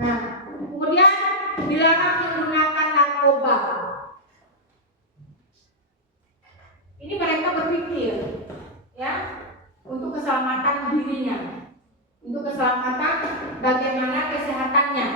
Nah, kemudian dilarang menggunakan narkoba. Ini mereka berpikir, ya, untuk keselamatan dirinya, untuk keselamatan bagaimana kesehatannya.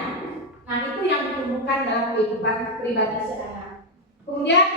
Nah, itu yang ditumbuhkan dalam kehidupan pribadi si anak. Kemudian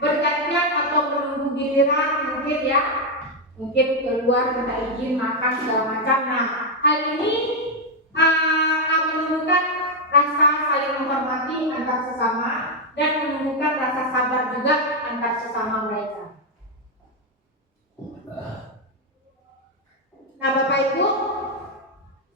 bergantian atau menunggu giliran, mungkin, ya, mungkin keluar minta izin makan segala macam. Nah, hal ini menunjukkan rasa saling menghormati antar sesama dan menunjukkan rasa sabar juga antar sesama mereka. Nah, Bapak Ibu,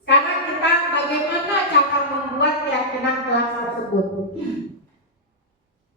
sekarang kita bagaimana cara membuat keyakinan kelas tersebut?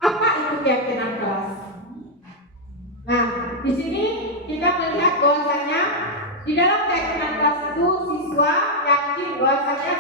Apa itu keyakinan kelas? Nah, di sini kita melihat bahwasanya di dalam keyakinan kelas itu siswa yakin bahwasanya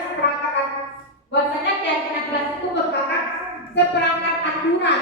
keyakinan kelas itu merupakan seperangkat aturan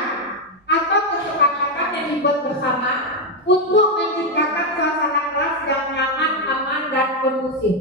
atau kesepakatan yang dibuat bersama untuk menciptakan suasana kelas yang nyaman, aman, dan kondusif.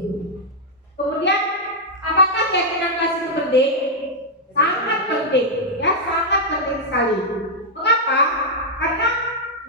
Kemudian, apakah keyakinan kelas itu penting? Sangat penting, ya, sangat penting sekali. Mengapa? Karena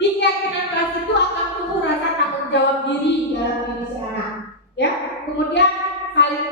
di keyakinan kelas itu akan tumbuh rasa tanggung jawab diri dalam diri si anak, ya. Kemudian saling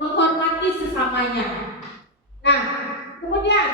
menghormati sesamanya. Nah, kemudian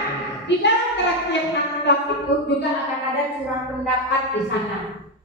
di dalam keyakinan kelas itu juga akan ada curang pendapat di sana,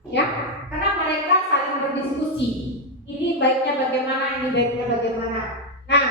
ya. Karena mereka saling berdiskusi. Ini baiknya bagaimana, ini baiknya bagaimana. Nah,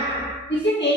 di sini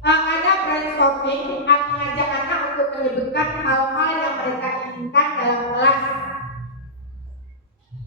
ada brainstorming, mengajak anak untuk menyebutkan hal-hal yang mereka inginkan dalam kelas.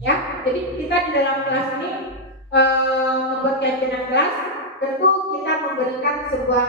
Ya, jadi kita di dalam kelas ini membuat keyakinan kelas, tentu kita memberikan sebuah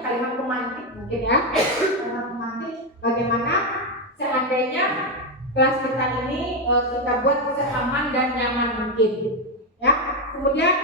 kalimat pemantik mungkin, ya, kalimat pemantik bagaimana seandainya kelas kita ini kita buat seaman dan nyaman mungkin, ya. Kemudian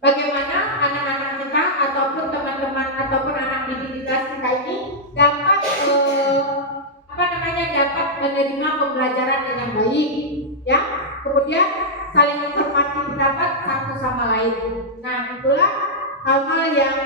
bagaimana anak-anak kita ataupun teman-teman ataupun anak didik di kelas kita ini dapat dapat menerima pembelajaran dengan baik, ya. Kemudian saling menghormati pendapat satu sama lain. Nah, itulah hal-hal yang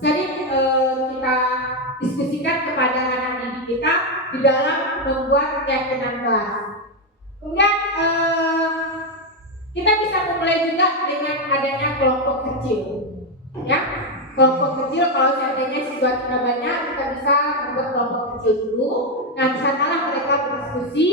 sering kita diskusikan kepada anak didik kita di dalam membuat keyakinan kelas. Kemudian kita bisa memulai juga dengan adanya kelompok kecil, ya. Kelompok kecil, kalau seandainya siswa kita banyak, kita bisa membuat kelompok kecil dulu. Nah, di sanalah mereka berdiskusi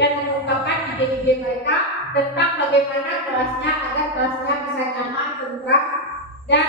dan mengungkapkan ide-ide mereka tentang bagaimana kelasnya agar kelasnya bisa nyaman, tentram, dan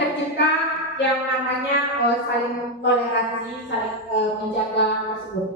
tercipta yang namanya saling toleransi, saling menjaga tersebut.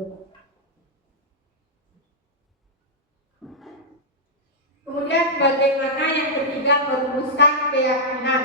Kemudian bagaimana yang ketiga, merumuskan keyakinan,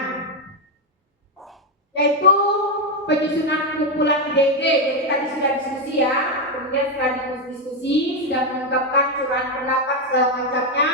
yaitu penyusunan kumpulan ide-ide. Jadi tadi sudah diskusi ya, kemudian setelah diskusi sudah mengungkapkan curahan pendapat segala macamnya,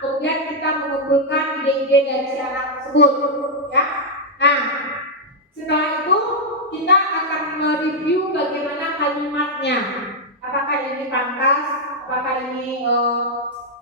kemudian kita mengumpulkan ide-ide dari si anak tersebut, ya. Nah, setelah itu kita akan mereview bagaimana kalimatnya, apakah ini pantas, apakah ini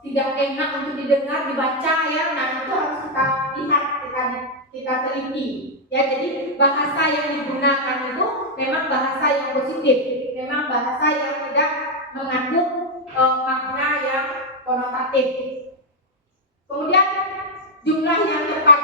tidak enak untuk didengar, dibaca, ya. Nah, itu harus kita lihat, kita teliti, ya. Jadi bahasa yang digunakan itu memang bahasa yang positif, memang bahasa yang tidak mengandung makna yang konotatif. Kemudian jumlah yang tepat,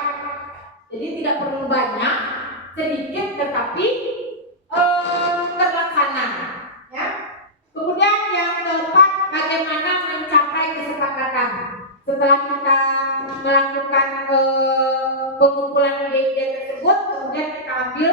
jadi tidak perlu banyak, sedikit tetapi terlaksana, ya. Kemudian yang keempat, bagaimana mencapai kesepakatan. Setelah kita melakukan pengumpulan ide-ide tersebut, kemudian kita ambil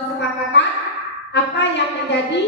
kesepakatan apa yang menjadi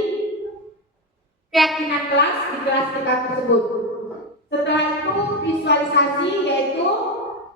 keyakinan kelas di kelas kita tersebut. Setelah itu visualisasi, yaitu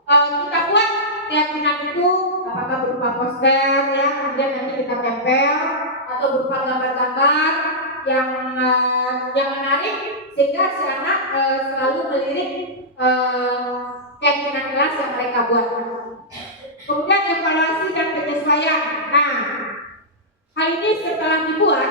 kita buat keyakinan itu apakah berupa poster, ya, kemudian nanti kita tempel, atau berupa gambar-gambar yang menarik sehingga si anak selalu melirik keyakinan kelas yang mereka buat. Kemudian evaluasi dan penyesuaian. Nah, hal ini setelah dibuat,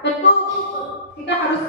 tentu kita harus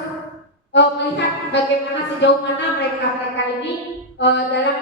melihat bagaimana sejauh mana mereka ini dalam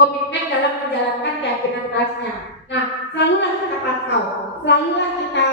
komitmen dalam menjalankan keyakinan kelasnya. Nah, selalulah kita pantau, selalulah kita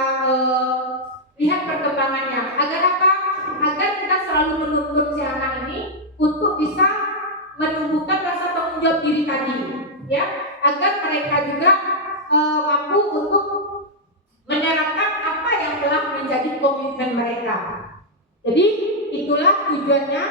lihat perkembangannya. Agar apa? Agar kita selalu menuntut si anak ini untuk bisa menumbuhkan rasa tanggung jawab diri tadi, ya, agar mereka juga mampu untuk menerapkan apa yang telah menjadi komitmen mereka. Jadi itulah tujuannya,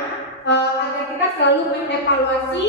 agar kita selalu mengevaluasi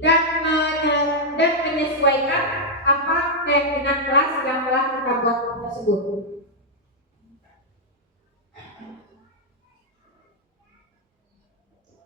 dan menyesuaikan apa keyakinan kelas yang telah kita buat tersebut.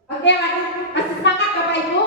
Oke, lanjut. Masih semangat Bapak Ibu?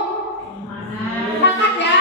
Semangat ya?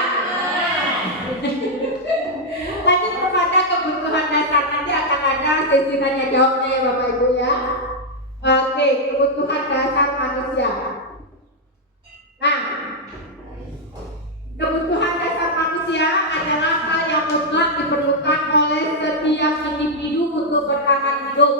Lanjut kepada kebutuhan dasar. Nanti akan ada sesi tanya jawabnya ya Bapak Ibu ya. Oke, kebutuhan dasar manusia. Nah, kebutuhan dasar manusia adalah hal yang mutlak diperlukan oleh setiap individu untuk bertahan hidup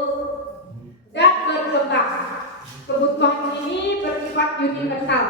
dan berkembang. Kebutuhan ini bersifat universal.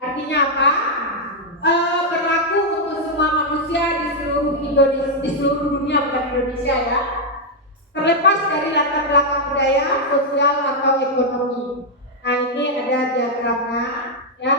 Artinya apa? Berlaku untuk semua manusia di seluruh dunia, bukan Indonesia ya. Terlepas dari latar belakang budaya, sosial atau ekonomi. Nah, ini ada diagramnya, ya.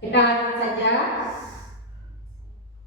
Kita lihat saja.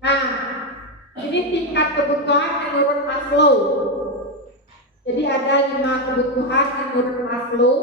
Nah, ini tingkat kebutuhan menurut Maslow. Jadi ada 5 kebutuhan menurut Maslow,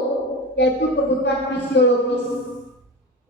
yaitu kebutuhan fisiologis.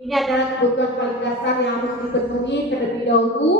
Ini adalah kebutuhan paling dasar yang harus dipenuhi terlebih dahulu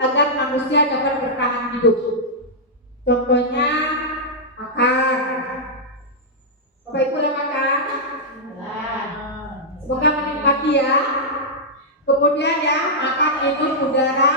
agar manusia dapat bertahan hidup. Contohnya makan. Bapak Ibu udah makan? Semoga menikmati ya. Kemudian ya, makan, minum, udara,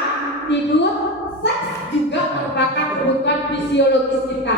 tidur, seks juga merupakan kebutuhan fisiologis kita.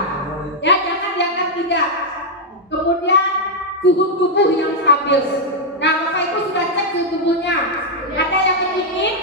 Ya, jangan dianggap tidak. Kemudian suhu tubuh yang stabil. Nah, Bapak Ibu sudah cek suhu tubuhnya. Ada yang dingin?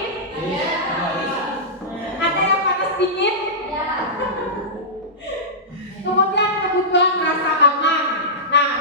Ada yang panas dingin? Kemudian kebutuhan rasa aman. Nah,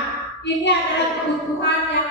ini adalah kebutuhan yang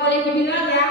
boleh dibilang ya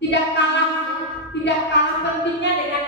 tidak kalah pentingnya dengan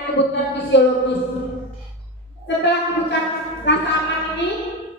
Setelah kebutuhan rasa aman ini,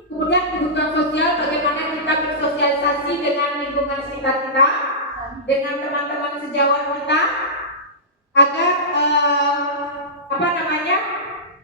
kemudian kebutuhan sosial, bagaimana kita bersosialisasi dengan lingkungan sekitar kita, dengan teman-teman sejawat kita, agar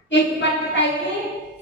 kehidupan kita ini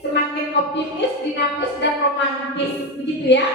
semakin optimis, dinamis, dan romantis, begitu ya?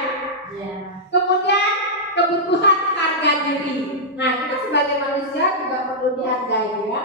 Kemudian kebutuhan harga diri. Nah, kita sebagai manusia juga perlu dihargai ya,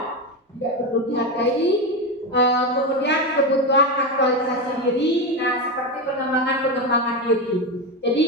juga perlu dihargai. Kemudian kebutuhan aktualisasi diri, nah seperti pengembangan diri. Jadi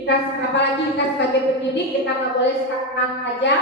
kita, apalagi kita sebagai pendidik, kita nggak boleh stagnan aja.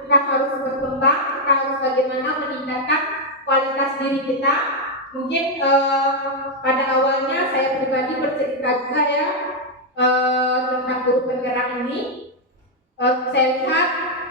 Kita harus berkembang, kita harus bagaimana meningkatkan kualitas diri kita. Mungkin pada awalnya saya pribadi bercerita juga ya tentang guru penggerak ini. Saya lihat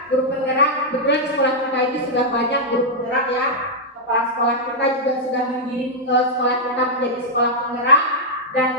guru penggerak, kebetulan sekolah kita ini sudah banyak guru penggerak ya. Kepala sekolah kita juga sudah menggiring sekolah kita menjadi sekolah penggerak, dan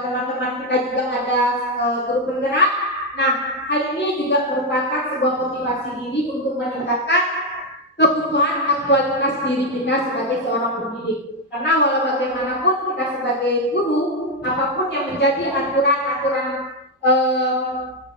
teman-teman kita juga ada guru penggerak. Nah, hal ini juga merupakan sebuah motivasi diri untuk meningkatkan kebutuhan aktualitas diri kita sebagai seorang pendidik. Karena walau bagaimanapun kita sebagai guru, apapun yang menjadi aturan-aturan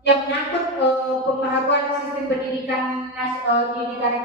yang menyangkut pembaharuan sistem pendidikan di negara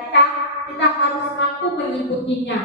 kita harus mampu mengikutinya.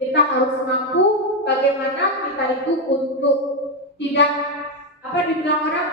Kita harus mampu bagaimana kita itu untuk tidak dibilang orang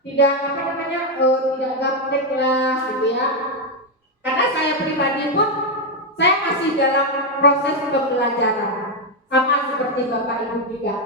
tidak tidak gaptek lah gitu ya. Karena saya pribadi pun saya masih dalam proses pembelajaran, sama seperti Bapak Ibu juga.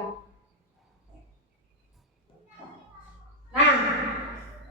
Nah,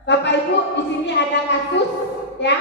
Bapak Ibu, di sini ada kasus ya.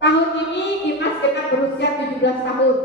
Tahun ini Dimas genap berusia 17 tahun.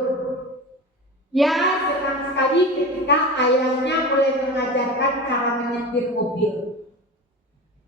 Ya, senang sekali ketika ayahnya mulai mengajarkan cara menyetir mobil.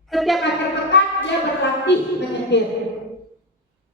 Setiap akhir pekan dia berlatih menyetir.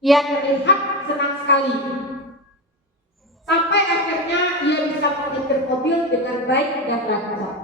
Ia terlihat senang sekali. Sampai akhirnya ia bisa menyetir mobil dengan baik dan lancar.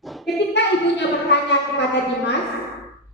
Ketika ibunya bertanya kepada Dimas,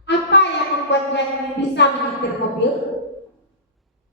apa yang membuat dia ini bisa menyetir mobil?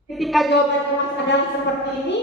Ketika jawaban Dimas adalah seperti ini,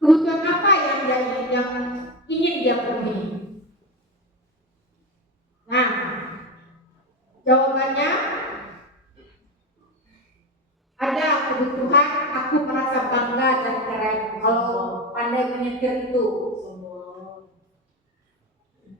kebutuhan apa yang ingin dia penuhi? Nah, jawabannya ada kebutuhan, aku merasa bangga dan keren kalau pandai menyetir itu.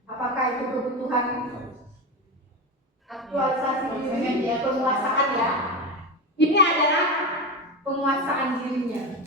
Apakah itu kebutuhan aktualisasi diri ya, penguasaan ya? Ini adalah penguasaan dirinya.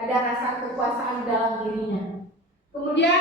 Ada rasa kekuasaan dalam dirinya. Kemudian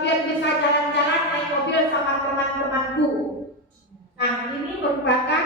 biar bisa jalan-jalan naik mobil sama teman-temanku. Nah, ini merupakan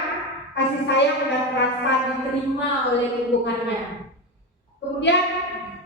kasih sayang dan rasa diterima oleh lingkungannya. Kemudian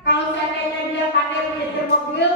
kalau seandainya dia pandai menyetir mobil,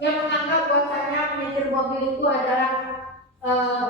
dia menganggap bahwasanya menyetir mobil itu adalah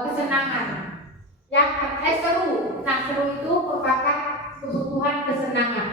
kesenangan. Seru. Nah, seru itu merupakan kebutuhan kesenangan.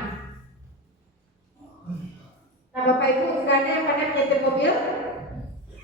Nah, Bapak Ibu sudah ada yang pandai menyetir mobil?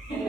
Jadi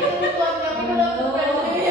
kebutuhan kami bukan ini.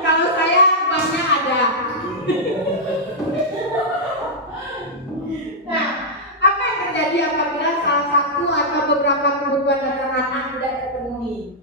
Kalau saya banyak ada. Nah, apa yang terjadi apabila salah satu atau beberapa kebutuhan dasar anak tidak terpenuhi?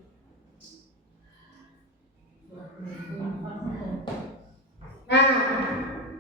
Nah,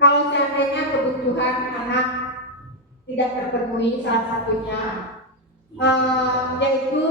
kalau seandainya kebutuhan anak tidak terpenuhi, salah satunya yaitu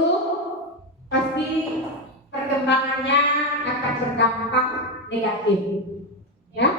pasti perkembangannya akan berdampak negatif, ya,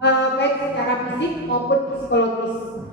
baik secara fisik maupun psikologis.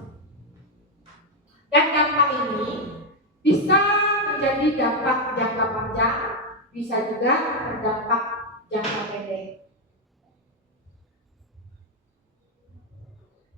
Dan dampak ini bisa menjadi dampak jangka panjang, bisa juga berdampak jangka pendek.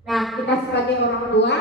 Nah, kita sebagai orang tua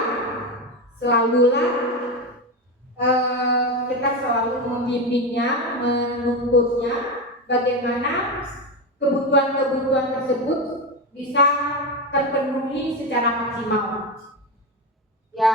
kita selalu membimbingnya, menuntutnya bagaimana kebutuhan-kebutuhan tersebut bisa terpenuhi secara maksimal. Ya,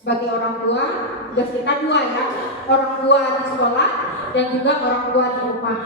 sebagai orang tua, tugas kita dua ya, orang tua di sekolah dan juga orang tua di rumah.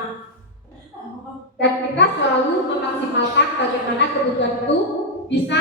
dan kita selalu memaksimalkan bagaimana kebutuhan itu bisa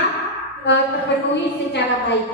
terpenuhi secara baik.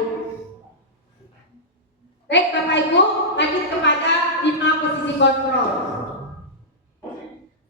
Baik Bapak Ibu, lanjut kepada 5 posisi kontrol.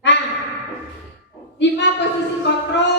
Nah, 5 posisi kontrol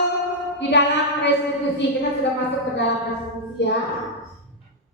di dalam restitusi, kita sudah masuk ke dalam restitusi ya,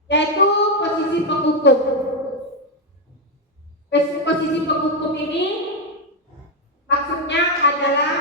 yaitu posisi penghukum. Posisi penghukum ini maksudnya adalah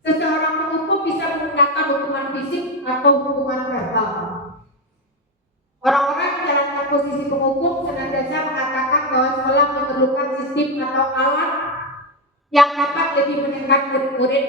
seseorang penghukum bisa menggunakan hukuman fisik atau hukuman verbal. Orang-orang yang menjalankan posisi penghukum senantiasa mengatakan bahwa sekolah memerlukan sistem atau alat yang dapat lebih menekan murid-murid.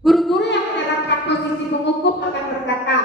Guru-guru yang menerapkan posisi penghukum akan berkata,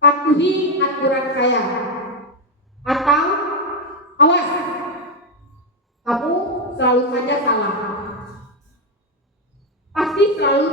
patuhi aturan saya, atau awas, kamu selalu saja salah. Pasti selalu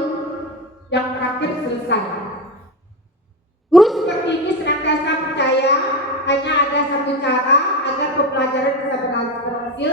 yang terakhir selesai. Guru seperti ini senantiasa percaya hanya ada satu cara agar pembelajaran bisa berhasil,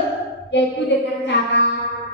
yaitu dengan cara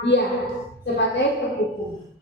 dia sebagai penghukum.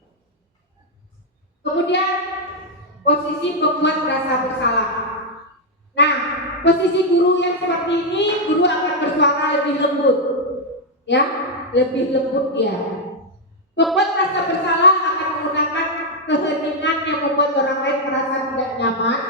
Kemudian posisi pembuat merasa bersalah. Nah, posisi guru yang seperti ini, guru akan bersuara lebih lembut, ya, lebih lembut dia. Pembuat merasa bersalah akan menggunakan keheningan yang membuat orang lain merasa tidak nyaman,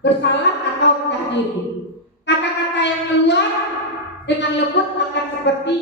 bersalah atau rendah diri. Kata-kata yang keluar dengan lembut akan seperti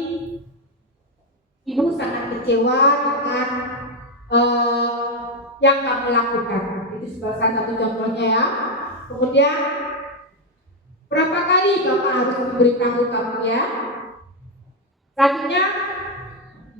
ibu sangat kecewa dengan yang kamu lakukan. Itu salah satu contohnya ya. Kemudian berapa kali Bapak harus memberitahu kamu ya? Selanjutnya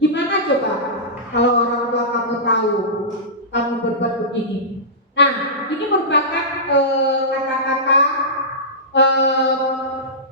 gimana coba kalau orang tua kamu tahu kamu berbuat begini? Nah, ini merupakan kata-kata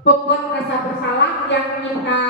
pembuat rasa bersalah yang kita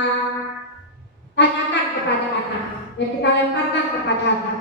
tanyakan kepada anak, yang kita lemparkan kepada anak.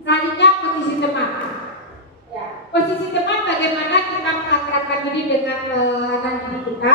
Selanjutnya posisi teman. Ya, posisi teman bagaimana kita mengakrabkan diri dengan anak didik kita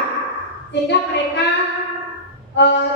sehingga mereka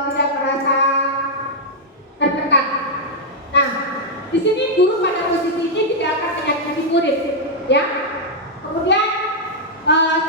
tidak merasa tertekan. Nah, di sini guru pada posisi ini tidak akan menyakiti murid, ya. Kemudian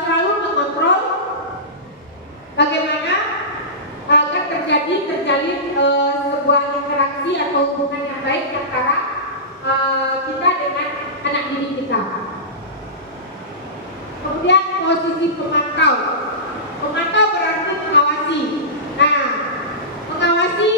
selalu mengontrol bagaimana agar terjalin sebuah interaksi atau hubungan yang baik antara kita dengan anak didik kita. Kemudian posisi pemantau. Pemantau berarti mengawasi. Nah, mengawasi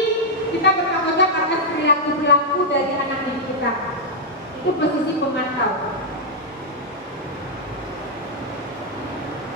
kita bertanggung jawab atas perilaku dari anak didik kita. Itu posisi pemantau.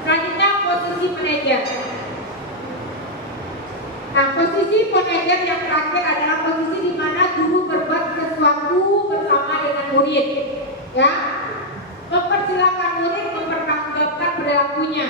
Selanjutnya posisi manajer. Nah, posisi manajer yang terakhir adalah posisi di mana guru berbuat sesuatu bersama dengan murid, ya, mempersilahkan murid mempertanggungjawabkan perilakunya,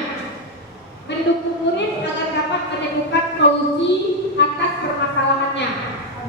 mendukung murid agar dapat menemukan solusi atas permasalahannya.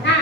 Nah,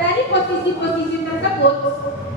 dari posisi-posisi tersebut,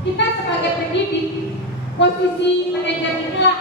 kita sebagai pendidik, posisi manajer inilah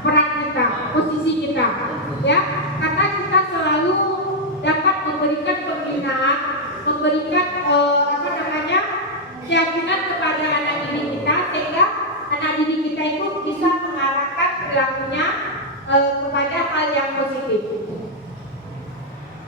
peran kita, posisi kita, ya, karena kita selalu dapat memberikan pembinaan, memberikan keyakinan kepada anak didik kita sehingga anak didik kita itu bisa mengarahkan perilakunya kepada hal yang positif.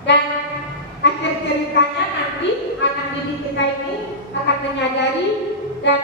Dan akhir ceritanya nanti anak didik kita ini akan menyadari dan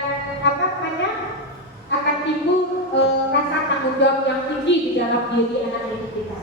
akan timbul rasa tanggung jawab yang tinggi di dalam diri anak didik kita.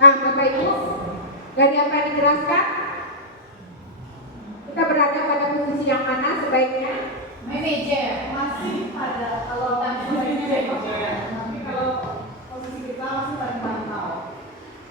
Nah, Bapak Ibu, dari apa yang dijelaskan, kita berada pada posisi yang mana sebaiknya? Manajer masih pada kalau tadi manajer, tapi kalau posisi kita masih pada pemantau.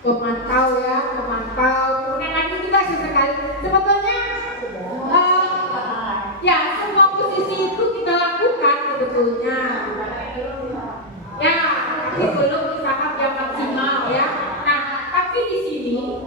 Pemantau ya, pemantau. Kemudian nanti kita sesekali sebetulnya ya semua posisi itu kita lakukan sebetulnya. Ya, tapi belum di tahap yang maksimal ya. Tapi di sini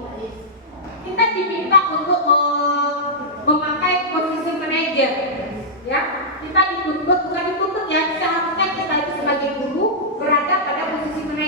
kita diminta untuk memakai posisi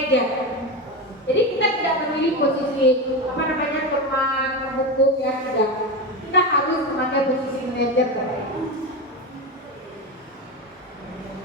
manajer. Jadi kita tidak memilih posisi teman hukum ya, tidak. Kita harus memakai posisi manajer.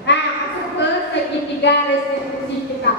Nah, masuk ke segitiga restitusi kita.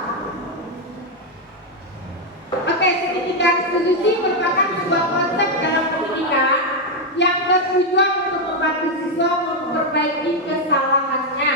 Oke, segitiga restitusi merupakan sebuah konsep dalam pendidikan yang bertujuan untuk membantu siswa memperbaiki kesalahannya.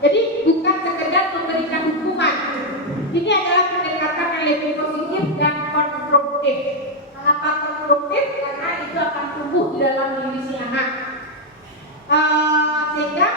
Jadi bukan sekedar memberikan hukuman. Ini adalah pendekatan yang lebih positif dan konstruktif. Kenapa konstruktif? Karena itu akan tumbuh di dalam diri si anak. Sehingga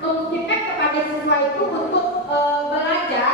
memungkinkan kepada siswa itu untuk belajar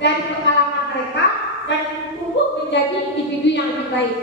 dari pengalaman mereka dan tumbuh menjadi individu yang lebih baik.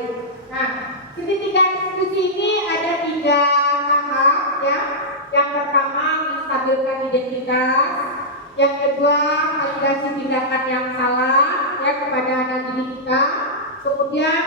Nah, segitiga restitusi ini ada 3 tahap ya. Yang pertama menstabilkan identitas, yang kedua validasi tindakan yang salah ya kepada anak didik kita, kemudian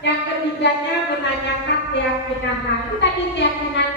yang ketiganya menanyakan keyakinan. Nah, itu tadi keyakinan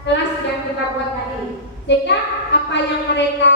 kelas yang kita buat tadi, sehingga apa yang mereka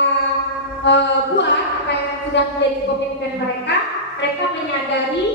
buat, apa yang sudah menjadi komitmen mereka menyadari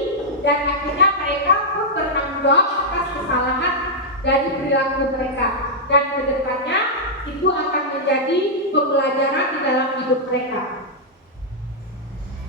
dan akhirnya mereka pun bertanggung jawab atas kesalahan dari perilaku mereka, dan kedepannya itu akan menjadi pembelajaran di dalam hidup mereka.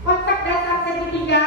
Konsep dasar segitiga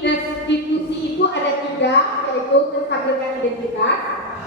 restitusi itu ada 3, yaitu menstabilkan identitas.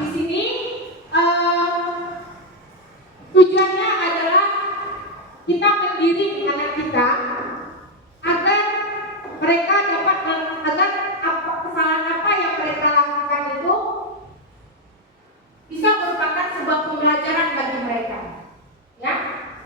Di sini tujuannya adalah kita mendidik anak kita agar mereka dapat kesalahan apa yang mereka lakukan itu bisa merupakan sebuah pembelajaran bagi mereka. Ya,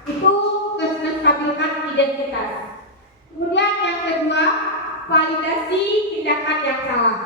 itu menstabilkan identitas. Kemudian yang kedua, validasi tindakan yang salah.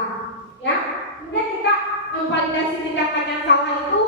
Ya, kemudian kita memvalidasi tindakan yang salah itu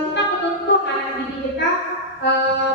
kita menuntut anak didik kita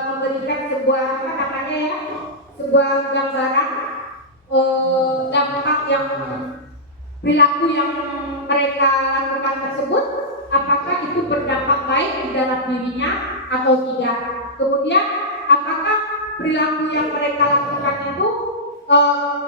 memberikan sebuah sebuah gambaran dampak yang perilaku yang mereka lakukan tersebut, apakah itu berdampak baik di dalam dirinya atau tidak. Kemudian apakah perilaku yang mereka lakukan itu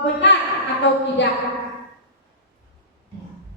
benar atau tidak.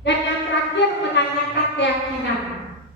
Dan yang terakhir menanyakan keyakinan.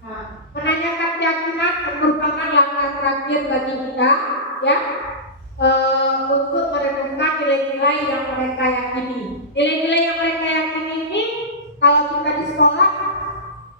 Nah, menanyakan keyakinan merupakan langkah terakhir bagi kita ya, untuk merenungkan nilai-nilai yang mereka yakini. Nilai-nilai yang mereka yakini ini kalau kita di sekolah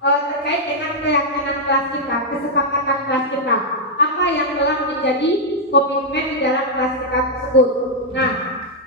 terkait dengan keyakinan kelas kita, kesepakatan kelas kita, apa yang telah menjadi komitmen di dalam kelas kita tersebut. Nah,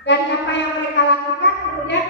dari apa yang mereka lakukan, kemudian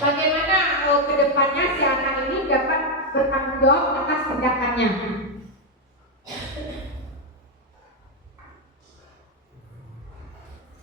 bagaimana kedepannya si anak ini dapat bertanggung jawab atas tindakannya.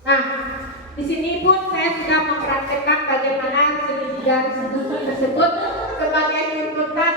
Nah, di sini pun saya sudah mempraktekkan bagaimana segitiga restitusi tersebut sebagai tuntutan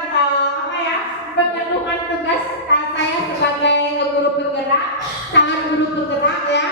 pemenuhan tugas saya sebagai guru penggerak, sangat guru penggerak ya.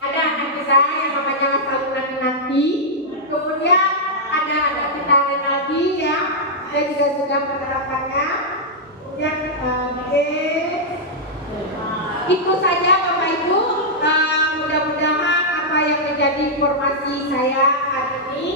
Ada anak kita yang namanya Salunan Nanti, kemudian ada anak kita Renaldi ya, saya juga sudah menerapkannya. Kemudian itu saja Bapak Ibu, mudah-mudahan apa yang menjadi informasi saya hari ini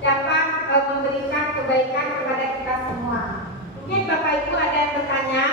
dapat memberikan kebaikan kepada kita semua. Mungkin Bapak Ibu ada yang bertanya?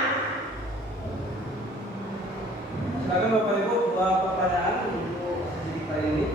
Silakan Bapak Ibu, pertanyaan untuk kita ini.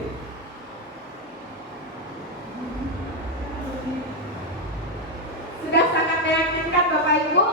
Sudah sangat meyakinkan Bapak Ibu?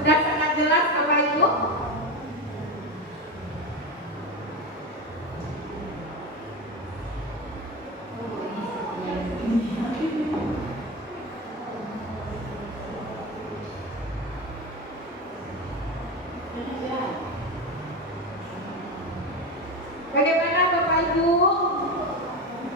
Sudah sangat jelas Bapak Ibu? Bagaimana Bapak Ibu?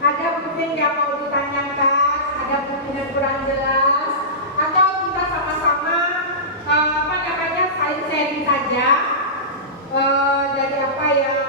Ada mungkin yang mau ditanyakan, ada mungkin yang kurang jelas, atau kita sama-sama saling sharing saja dari apa yang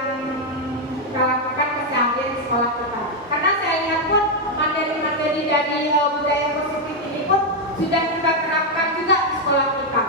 kita lakukan keseharian di sekolah kita. Karena saya lihat pun materi-materi dari budaya positif ini pun sudah kita terapkan juga di sekolah kita.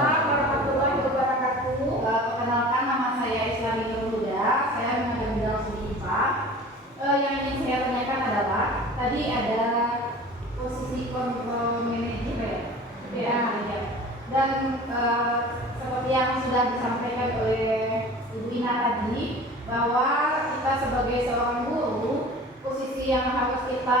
yang sudah disampaikan oleh Ibu Ina tadi, bahwa kita sebagai seorang guru, posisi yang harus kita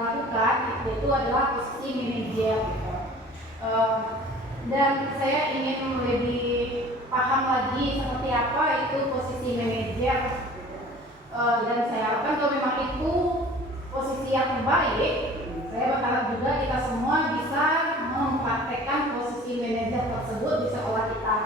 lakukan itu adalah posisi manajer. Dan saya ingin lebih paham lagi seperti apa itu posisi manajer. Dan saya harapkan kalau memang itu posisi yang terbaik, saya berharap juga kita semua bisa mempraktekkan posisi manajer tersebut di sekolah kita,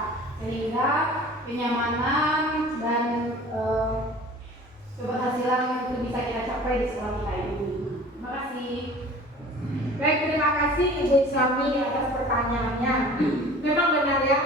sehingga kenyamanan dan keberhasilan itu bisa kita capai di sekolah kita ini. Terima kasih. Baik, terima kasih Ibu Islami atas pertanyaannya. Memang benar ya,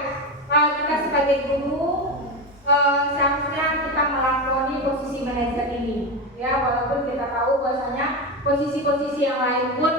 kita sebagai guru seharusnya kita melakoni posisi manajer ini. Ya, walaupun kita tahu bahwasanya posisi-posisi yang lain pun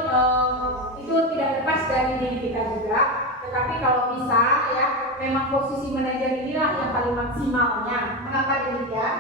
itu tidak lepas dari diri kita juga. Tetapi kalau bisa ya, memang posisi manajer inilah yang paling maksimalnya. Mengapa demikian?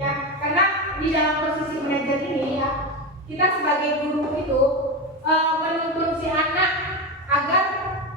Ya, karena di dalam posisi manajer ini ya, kita sebagai guru itu menuntun si anak agar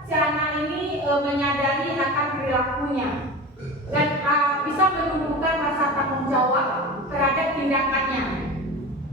si anak ini menyadari akan perilakunya dan bisa menumbuhkan rasa tanggung jawab terhadap tindakannya.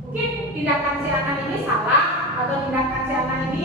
Mungkin tindakan si anak ini salah atau tindakan si anak ini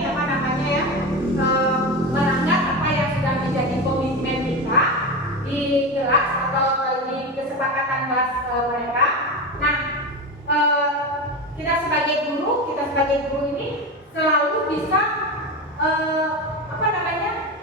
melanggar apa yang sudah menjadi komitmen kita di kelas atau di kesepakatan kelas mereka. Nah, kita sebagai guru ini selalu bisa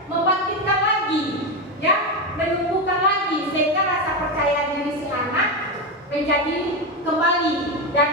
membangkitkan lagi, ya, menumbuhkan lagi sehingga rasa percaya diri si anak menjadi kembali, dan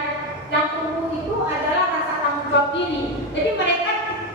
yang tumbuh itu adalah rasa tanggung jawab diri. Jadi mereka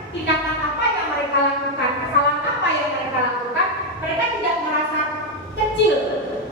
tindakan apa yang mereka lakukan, kesalahan apa yang mereka lakukan, mereka tidak merasa kecil,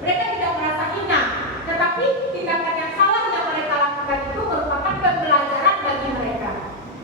mereka tidak merasa hina, tetapi tindakan yang salah yang mereka lakukan itu merupakan pembelajaran bagi mereka,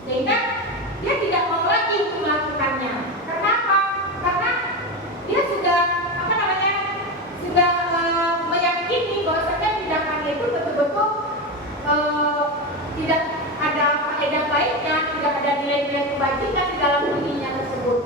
sehingga dia tidak mau lagi melakukannya. Kenapa? Karena dia sudah meyakini bahwasanya tindakannya itu betul-betul tidak ada faedah baiknya, tidak ada nilai-nilai kebajikan di dalam dirinya tersebut.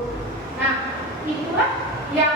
Nah, itulah yang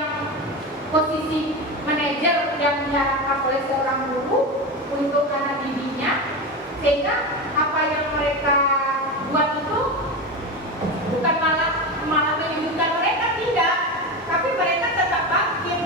posisi manajer yang diharapkan oleh seorang guru untuk anak didiknya, sehingga apa yang mereka buat itu bukan malah menyudutkan mereka, tidak, tapi mereka tetap bangkit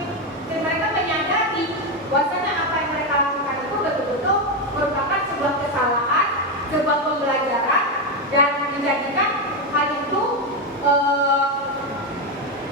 dan mereka menyadari bahwasanya apa yang mereka lakukan itu betul-betul merupakan sebuah kesalahan, sebuah pembelajaran, dan menjadikan hal itu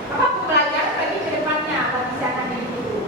pembelajaran bagi kedepannya bagi si anak didik itu,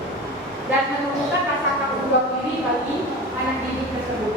dan menumbuhkan rasa tanggung jawab diri bagi anak didik tersebut.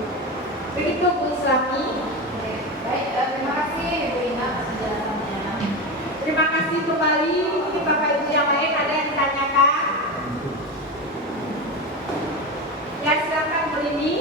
Begitu Bu Islami. Baik, terima kasih Bu Ina atas penjelasannya. Terima kasih kembali. Ini Bapak Ibu yang lain ada yang ditanyakan? Ya, silakan Bu Lini.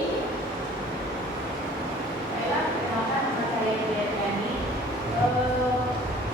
Baiklah, perkenalkan nama saya Diani.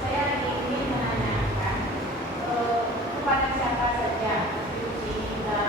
Saya ingin menanyakan kepada siapa saja institusi ini kita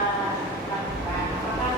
lakukan, apakah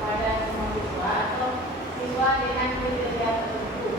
pada semua siswa atau siswa dengan kriteria tertentu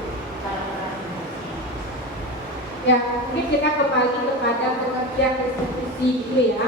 dalam institusi. Ya, mungkin kita kembali kepada pengertian restitusi itu ya.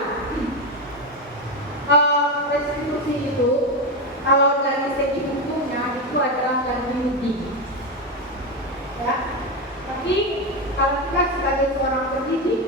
Restitusi itu kalau dari segi hukumnya itu adalah ganti rugi. Ya, tapi kalau kita sebagai seorang pendidik,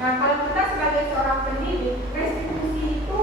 nah, kalau kita sebagai seorang pendidik, restitusi itu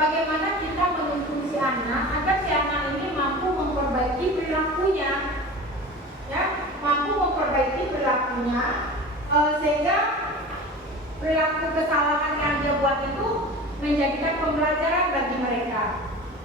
bagaimana kita menuntun si anak agar si anak ini mampu memperbaiki perilakunya, ya, mampu memperbaiki perilakunya sehingga perilaku kesalahan yang dia buat itu menjadikan pembelajaran bagi mereka.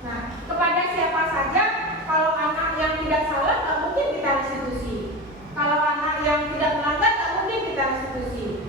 Nah, kepada siapa saja, kalau anak yang tidak salah, tak mungkin kita restitusi. Kalau anak yang tidak melanggar, tak mungkin kita restitusi.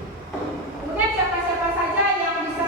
Kemudian siapa-siapa saja yang bisa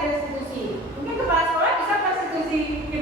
direstitusi. Mungkin kepala sekolah bisa restitusi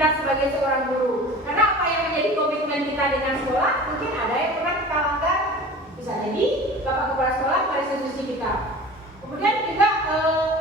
kita sebagai seorang guru. Karena apa yang menjadi komitmen kita dengan sekolah, mungkin ada yang pernah kita langgar. Bisa jadi Bapak Kepala Sekolah pada institusi kita. Kemudian juga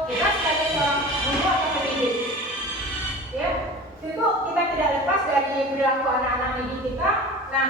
kita sebagai seorang guru atau pendidik, ya, itu kita tidak lepas dari perilaku anak-anak didik kita. Nah,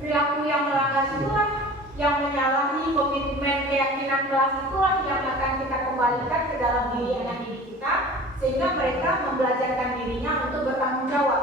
perilaku yang melanggar itulah, yang menyalahi komitmen keyakinan kelas itulah yang akan kita kembalikan ke dalam diri anak didik kita, sehingga mereka membelajarkan dirinya untuk bertanggung jawab.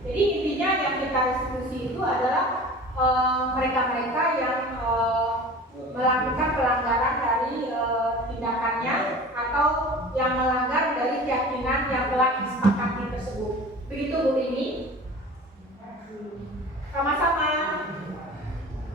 Jadi intinya yang kita restitusi itu adalah mereka-mereka yang melakukan pelanggaran dari tindakannya atau yang melanggar dari keyakinan yang telah disepakati tersebut. Begitu Bu Rini. Sama-sama.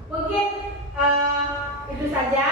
Mungkin itu saja.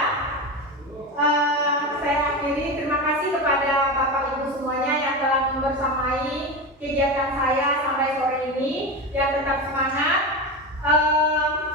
Saya akhiri. Terima kasih kepada Bapak Ibu semuanya yang telah membersamai kegiatan saya sampai sore ini, yang tetap semangat.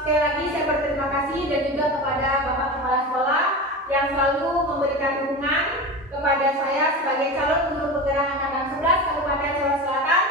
Sekali lagi saya berterima kasih dan juga kepada Bapak Kepala Sekolah yang selalu memberikan dukungan kepada saya sebagai calon guru penggerak angkatan 11 Kabupaten Jawa Selatan.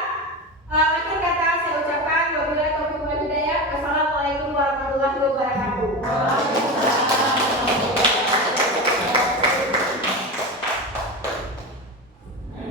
Akhir kata saya ucapkan wabillahi taufiq wal hidayah. Wassalamualaikum warahmatullahi wabarakatuh.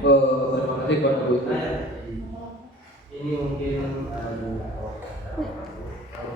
Terima kasih kepada Bu Ina. Ini mungkin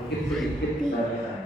sedikit dari